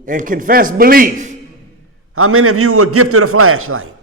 and confessed belief, how many of you were gifted a flashlight?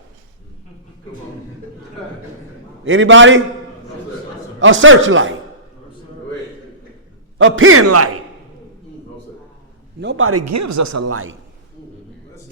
Anybody? A searchlight? A pen light? Nobody gives us a light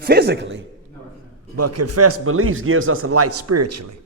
physically, but confessed beliefs gives us a light spiritually.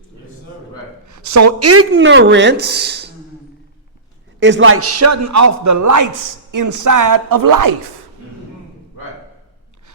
So ignorance is like shutting off the lights inside of life.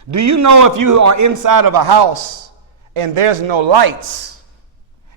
Do you know if you are inside of a house and there's no lights,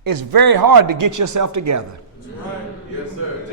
it's very hard to get yourself together. Yes, sir.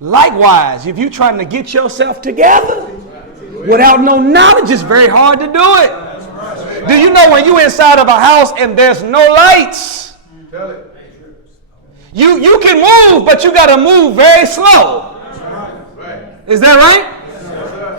Likewise, if you're trying to get yourself together without no knowledge, it's very hard to do it. Do you know when you're inside of a house and there's no lights, you can move, but you got to move very slow. Is that right?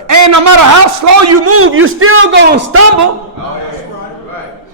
And no matter how slow you move, you still going to stumble.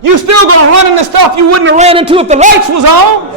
You still going to run into stuff you wouldn't have ran into if the lights was on.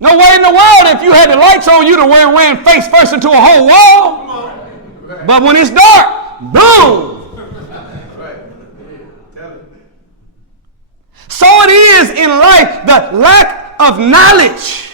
No way in the world if you had the lights on, you'd have ran face first into a whole wall. But when it's dark, boom. So it is in life. The lack of knowledge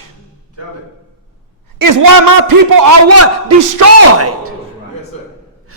is why my people are what? Destroyed.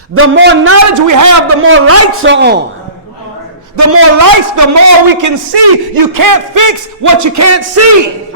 The more knowledge we have, the more lights are on. The more lights, the more we can see. You can't fix what you can't see.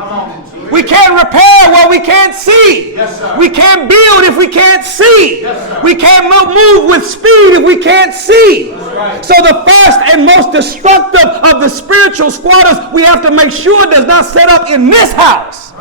We can't repair what we can't see. We can't build if we can't see. We can't move with speed if we can't see. So the first and most destructive of the spiritual squatters we have to make sure does not set up in this house.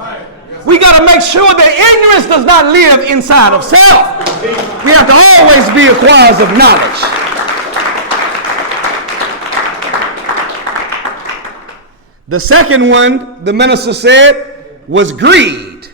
We got to make sure that ignorance does not live inside of self. We have to always be acquirers of knowledge. The second one, the minister said, was greed.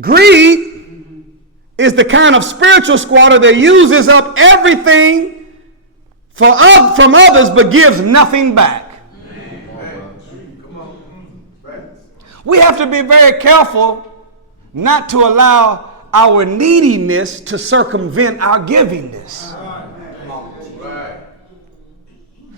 Greed is the kind of spiritual squatter that uses up everything from others but gives nothing back. We have to be very careful not to allow our neediness to circumvent our givingness.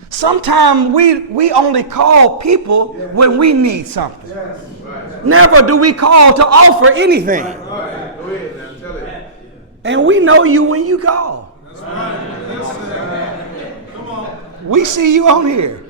Sometimes we only call people when we need something. Never do we call to offer anything. And we know you when you call. We see you on here.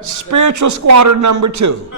Spiritual squatter number 2.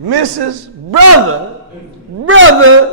Mrs. Brother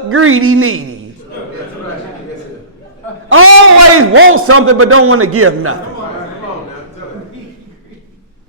greedy needy. Always want something but don't want to give nothing.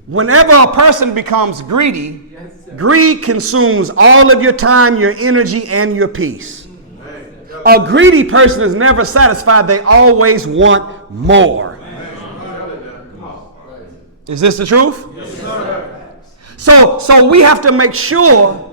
Whenever a person becomes greedy, greed consumes all of your time, your energy, and your peace. A greedy person is never satisfied. They always want more. Is this the truth? So we have to make sure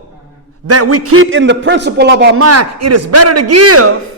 that we keep in the principle of our mind, it is better to give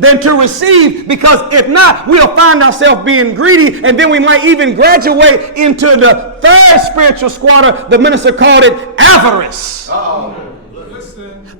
than to receive, because if not, we'll find ourselves being greedy, and then we might even graduate into the third spiritual squatter. The minister called it avarice.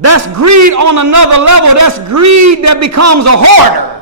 That's greed on another level. That's greed that becomes a hoarder.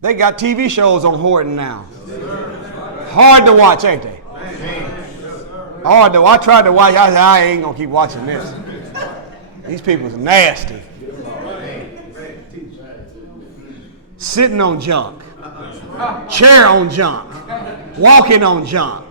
They got TV shows on hoarding now. Hard to watch, ain't they? Hard to. I tried to watch. I said, I ain't gonna keep watching this. These people's nasty. Sitting on junk. Chair on junk. Walking on junk.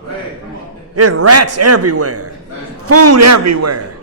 There's rats everywhere. Food everywhere.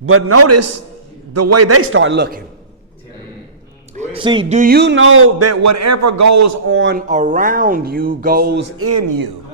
But notice the way they start looking. See, do you know that whatever goes on around you goes in you?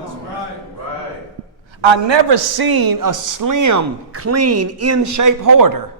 I never seen a slim, clean, in-shape hoarder.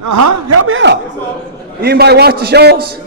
Help me out. Anybody watch the shows?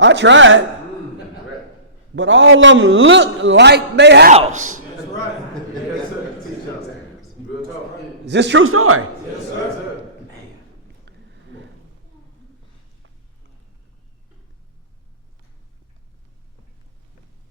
I tried. But all of them look like their house. Is this a true story? Yes, sir.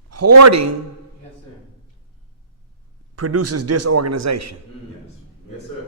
Hoarding produces disorganization. Yes, sir.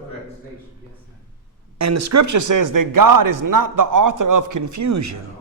And the scripture says that God is not the author of confusion,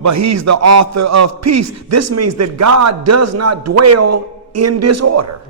but he's the author of peace. This means that God does not dwell in disorder.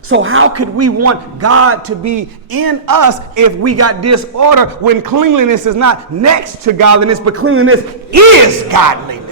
So how could we want God to be in us if we got disorder when cleanliness is not next to godliness, but cleanliness is godliness?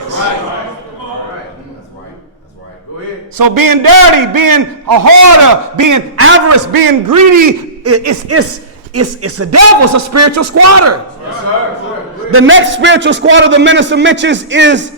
So being dirty, being a hoarder, being avarice, being greedy, it's a devil. It's a spiritual squatter. The next spiritual squatter the minister mentions is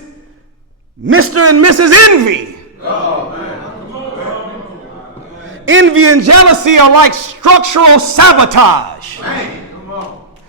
Mr. and Mrs. Envy. Envy and jealousy are like structural sabotage.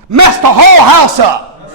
Mess the whole house up.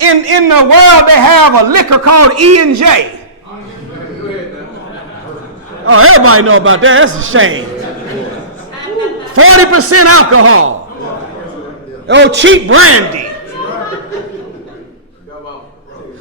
In the world, they have a liquor called E&J. Oh, everybody know about that. That's a shame. 40% alcohol. Oh, cheap brandy.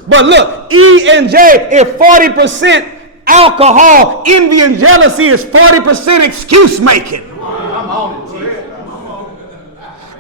But look, E&J is 40% alcohol. Envy and jealousy is 40% excuse making.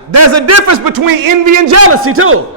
There's a difference between envy and jealousy too.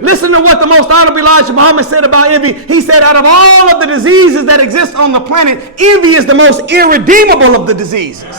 Listen to what the most honorable Elijah Muhammad said about envy. He said, out of all of the diseases that exist on the planet, envy is the most irredeemable of the diseases.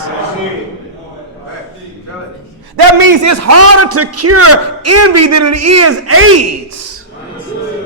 That means it's harder to cure envy than it is AIDS,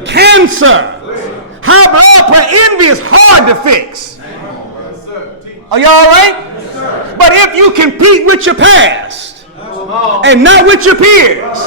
cancer. High blood pressure. Envy is hard to fix. Are y'all all right? But if you compete with your past and not with your peers,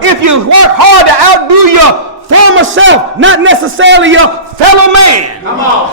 if you work hard to outdo your former self, not necessarily your fellow man,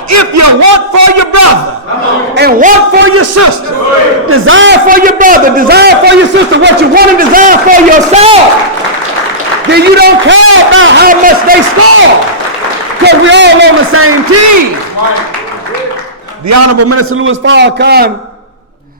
if you want for your brother and want for your sister, desire for your brother, desire for your sister what you want to desire for yourself, then you don't care about how much they score, because we're all on the same team. The Honorable Minister Louis Farrakhan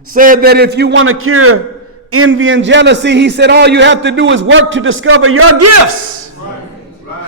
said that if you want to cure envy and jealousy, he said all you have to do is work to discover your gifts.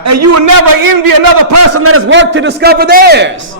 And you will never envy another person that has worked to discover theirs.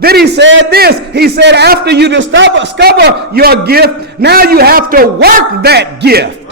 Then he said this. He said after you discover your gift, now you have to work that gift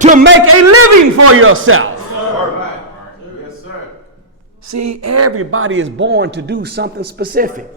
to make a living for yourself. See, everybody is born to do something specific.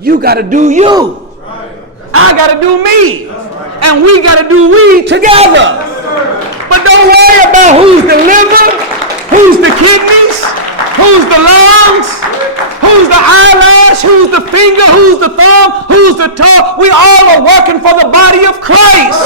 You got to do you. I got to do me. And we got to do we together. But don't worry about who's the liver, who's the kidneys, who's the lungs, who's the eyelash, who's the finger, who's the thumb, who's the toe. We all are working for the body of Christ.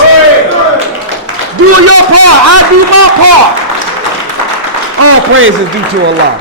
Do your part. I do my part. All praise is due to Allah.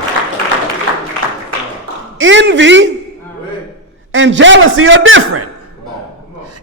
Envy and jealousy are different.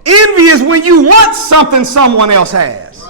Envy is when you want something someone else has.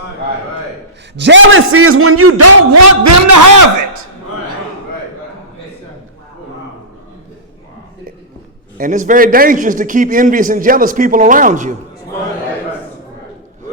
Jealousy is when you don't want them to have it. And it's very dangerous to keep envious and jealous people around you,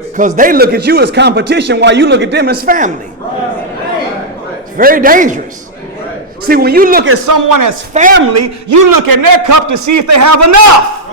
because they look at you as competition while you look at them as family. It's very dangerous. See, when you look at someone as family, you look in their cup to see if they have enough.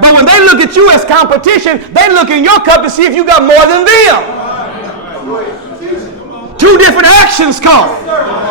But when they look at you as competition, they look in your cup to see if you got more than them. Two different actions come.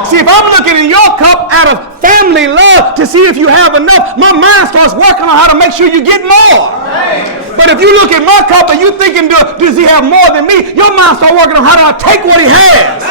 See, if I'm looking in your cup out of family love to see if you have enough, my mind starts working on how to make sure you get more. But if you look at my cup and you thinking, does he have more than me? Your mind starts working on how do I take what he has.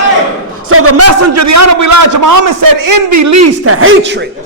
So the messenger, the Honorable Elijah Muhammad, said envy leads to hatred.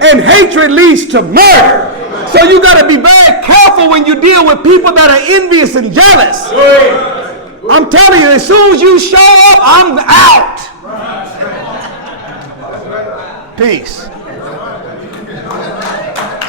And hatred leads to murder. So you got to be very careful when you deal with people that are envious and jealous. I'm telling you, as soon as you show up, I'm out. Peace.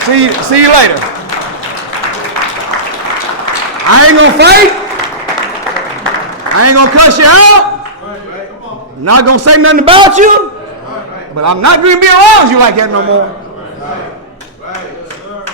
See you later. I ain't gonna fight. I ain't gonna cuss you out. I'm not gonna say nothing about you. But I'm not gonna be around you like that no more.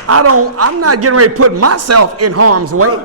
I'm not getting ready to put myself in harm's way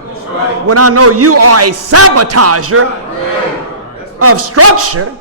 when I know you are a sabotager of structure.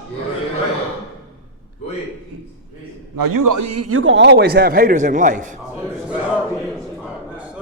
Now you're going to always have haters in life.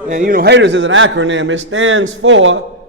And you know, haters is an acronym. It stands for,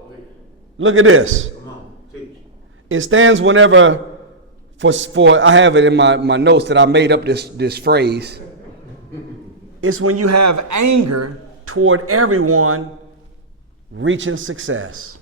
look at this. It stands whenever, for I have it in my notes that I made up this phrase. It's when you have anger toward everyone reaching success.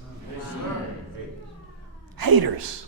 Haters.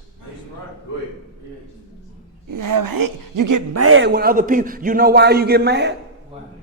You get mad when other people, you know why you get mad?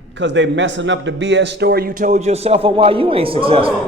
Because they messing up the BS story you told yourself of why you ain't successful.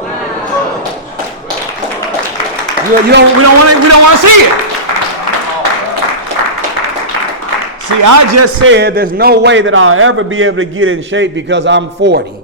We don't want to see it. See, I just said there's no way that I'll ever be able to get in shape because I'm 40.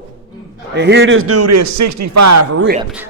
And here this dude is 65 ripped.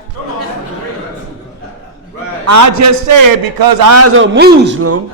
I just said because I was a Muslim,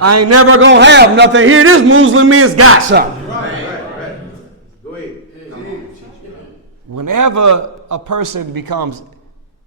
I ain't never going to have nothing. Here this Muslim is got something. Whenever a person becomes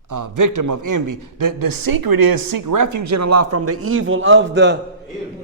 a victim of envy, the secret is seek refuge in Allah from the evil of the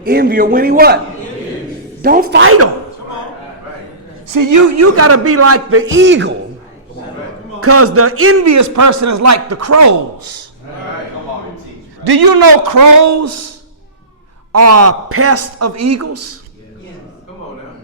envier when he what? Don't fight him. See, you got to be like the eagle, because the envious person is like the crows. Do you know crows are pests of eagles? Come on now.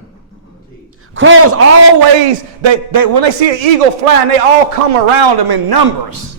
Crows always, they when they see an eagle flying, they all come around them in numbers,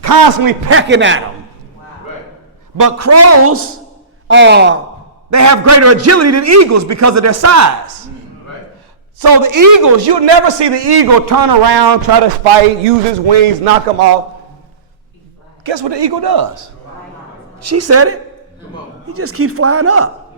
constantly pecking at them. Right. But crows, they have greater agility than eagles because of their size. Right. So the eagles, you'll never see the eagle turn around, try to fight, use his wings, knock them off. Guess what the eagle does? She said it. He just keeps flying up.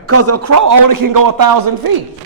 Because a crow only can go 1,000 feet.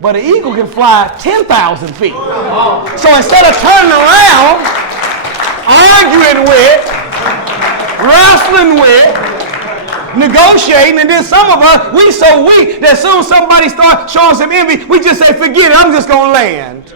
But an eagle can fly 10,000 feet. So instead of turning around, arguing with, wrestling with, negotiating, and then some of us, we so weak that as soon as somebody starts showing some envy, we just say, forget it, I'm just going to land.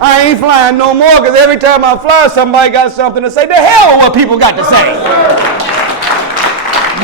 I ain't flying no more because every time I fly, somebody got something to say. The hell with what people got to say.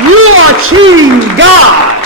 You are cheating God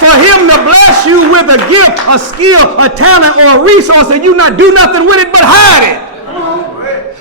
for him to bless you with a gift, a skill, a talent, or a resource, and you not do nothing with it but hide it.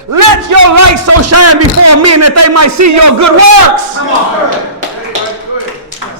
Let your light so shine before men that they might see your good works.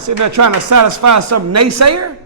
Sitting there trying to satisfy some naysayer?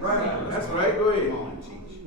That's right. Go ahead.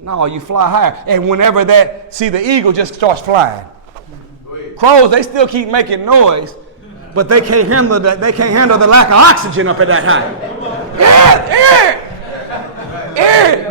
No, you fly higher. And whenever the eagle just starts flying. Crows, they still keep making noise, but they can't handle the lack of oxygen up at that height.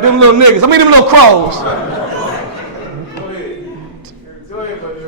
Them little niggas. I mean them little crows.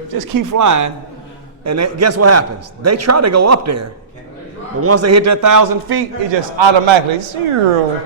Just keep flying. And guess what happens? They try to go up there. But once they hit that 1,000 feet, it just automatically zero.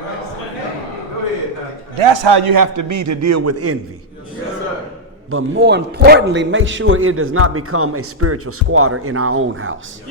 That's how you have to be to deal with envy. But more importantly, make sure it does not become a spiritual squatter in our own house.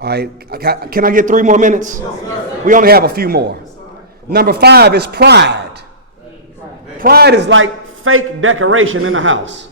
All right, can I get 3 more minutes? We only have a few more. Number 5 is pride. Pride is like fake decoration in the house.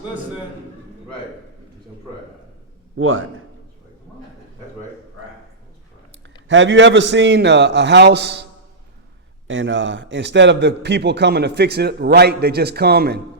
Right. What? That's right. Have you ever seen a house and instead of the people coming to fix it right, they just come and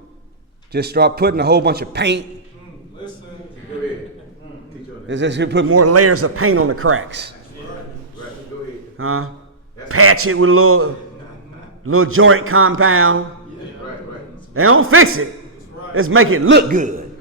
just start putting a whole bunch of paint? They just put more layers of paint on the cracks. Huh? Patch it with a little joint compound. They don't fix it. Just make it look good.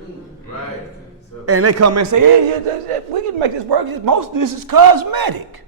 And they come in and say, yeah, we can make this work. Most of this is cosmetic.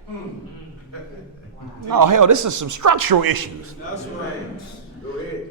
Oh, hell, this is some structural issues. That's right. Go ahead.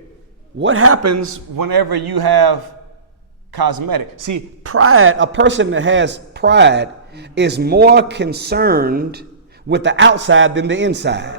What happens whenever you have cosmetic? See, pride, a person that has pride is more concerned with the outside than the inside.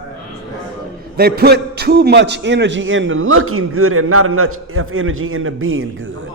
They put too much energy into looking good and not enough energy into being good.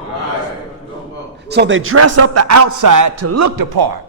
So they dress up the outside to look the part.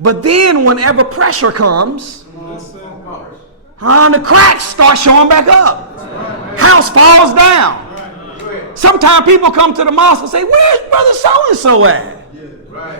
But then whenever pressure comes, the cracks start showing back up. House falls down. Sometimes people come to the mosque and say, where's brother so-and-so at?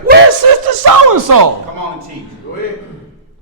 Where's sister so-and-so? Come on and teach. Go ahead.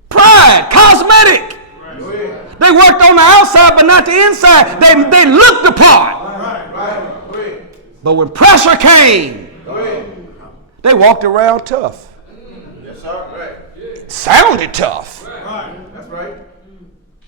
Pride, cosmetic. They worked on the outside but not the inside. They looked the part. Right. Go ahead. But when pressure came, Go ahead. they walked around tough. Yes, sir. Right. Sounded tough. That's right.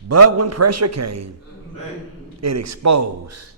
But when pressure came, Man. it exposed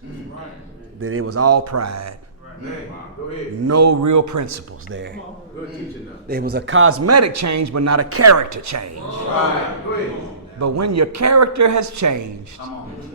that it was all pride. Man. Go ahead. No real principles there. Good teaching now. It was a cosmetic change, but not a character change. Right. Go ahead. But when your character has changed,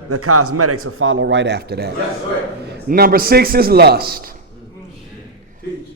the cosmetics will follow right after that. Yes, go ahead. Number 6 is lust.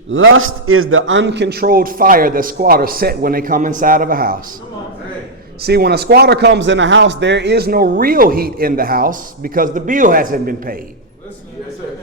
Lust is the uncontrolled fire that squatters set when they come inside of a house. See, when a squatter comes in a house, there is no real heat in the house because the bill hasn't been paid. Yes, sir.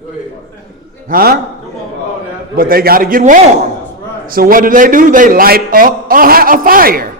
Go ahead. Huh? But they got to get warm. So what do? They light up a fire.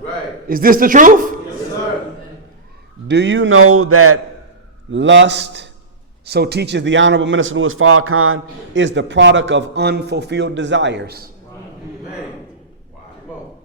Right. Is this the truth? Yes, sir. Do you know that lust, so teaches the Honorable Minister Louis Farrakhan, is the product of unfulfilled desires? Man. Wow.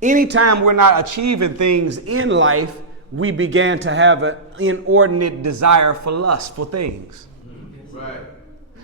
Anytime we're not achieving things in life, we began to have an inordinate desire for lust, for things. Right.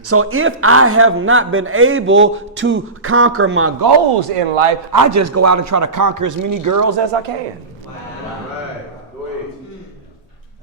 So if I have not been able to conquer my goals in life, I just go out and try to conquer as many girls as I can. Right. Go ahead.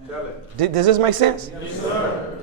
Tell it. Does this make sense? Yes, sir.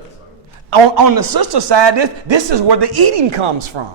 On the sister side, this is where the eating comes from.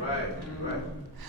Right. Right.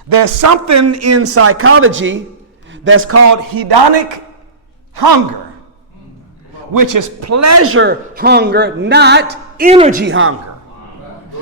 There's something in psychology that's called hedonic hunger, which is pleasure hunger, not energy hunger.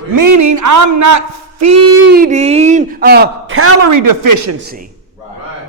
Meaning I'm not feeding a calorie deficiency. Right.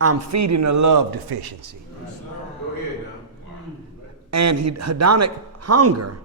I'm feeding a love deficiency. Go ahead now. And hedonic hunger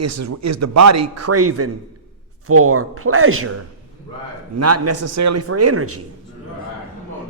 is the body craving for pleasure, Right. not necessarily for energy.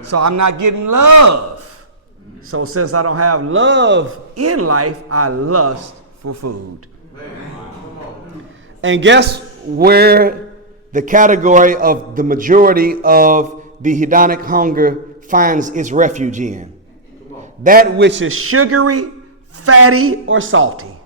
So I'm not getting love. So since I don't have love in life, I lust for food. And guess where the category of the majority of the hedonic hunger finds its refuge in? That which is sugary, fatty, or salty.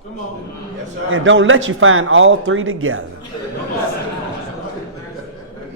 Yes, sir. And don't let you find all three together.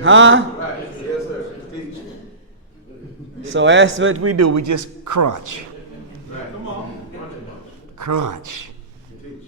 Huh? Right. Yes, sir. Teach. So that's what we do. We just crunch. Right. Come on. Crunch. Teach.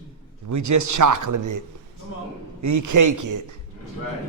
We just chocolate it. Come on. We cake it. Right.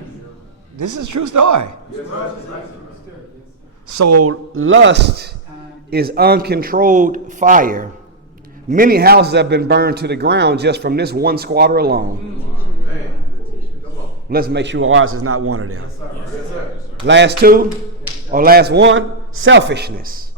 This is a true story. Yes, sir. So lust is uncontrolled fire. Many houses have been burned to the ground just from this one squatter alone. Man. Come on. Let's make sure ours is not one of them. Yes, sir. Last two, or last one, selfishness.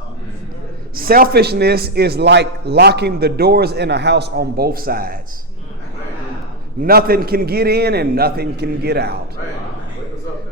Selfishness is like locking the doors in a house on both sides. Nothing can get in and nothing can get out.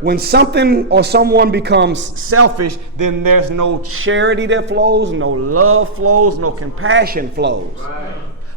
When something or someone becomes selfish, then there's no charity that flows, no love flows, no compassion flows.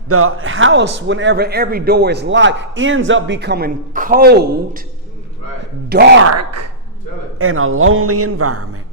The house, whenever every door is locked, ends up becoming cold, dark, and a lonely environment.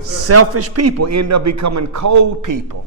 Selfish people end up becoming cold people,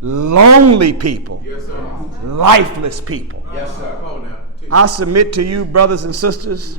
lonely people, lifeless people. Yes, sir. Come on now. Teach. I submit to you, brothers and sisters,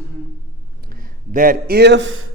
that if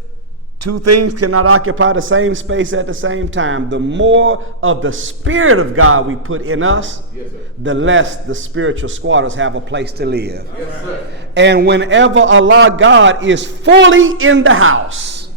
two things cannot occupy the same space at the same time, the more of the Spirit of God we put in us, Yes, sir. the less the spiritual squatters have a place to live. Yes, sir. And whenever Allah God is fully in the house,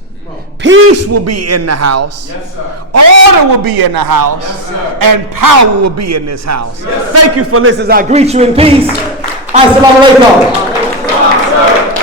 peace will be in the house, Yes, sir. order will be in the house, Yes, sir. and power will be in this house. Yes, sir. Thank you for listening. I greet you in peace. Assalamu alaikum.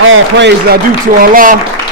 All praise are due to Allah.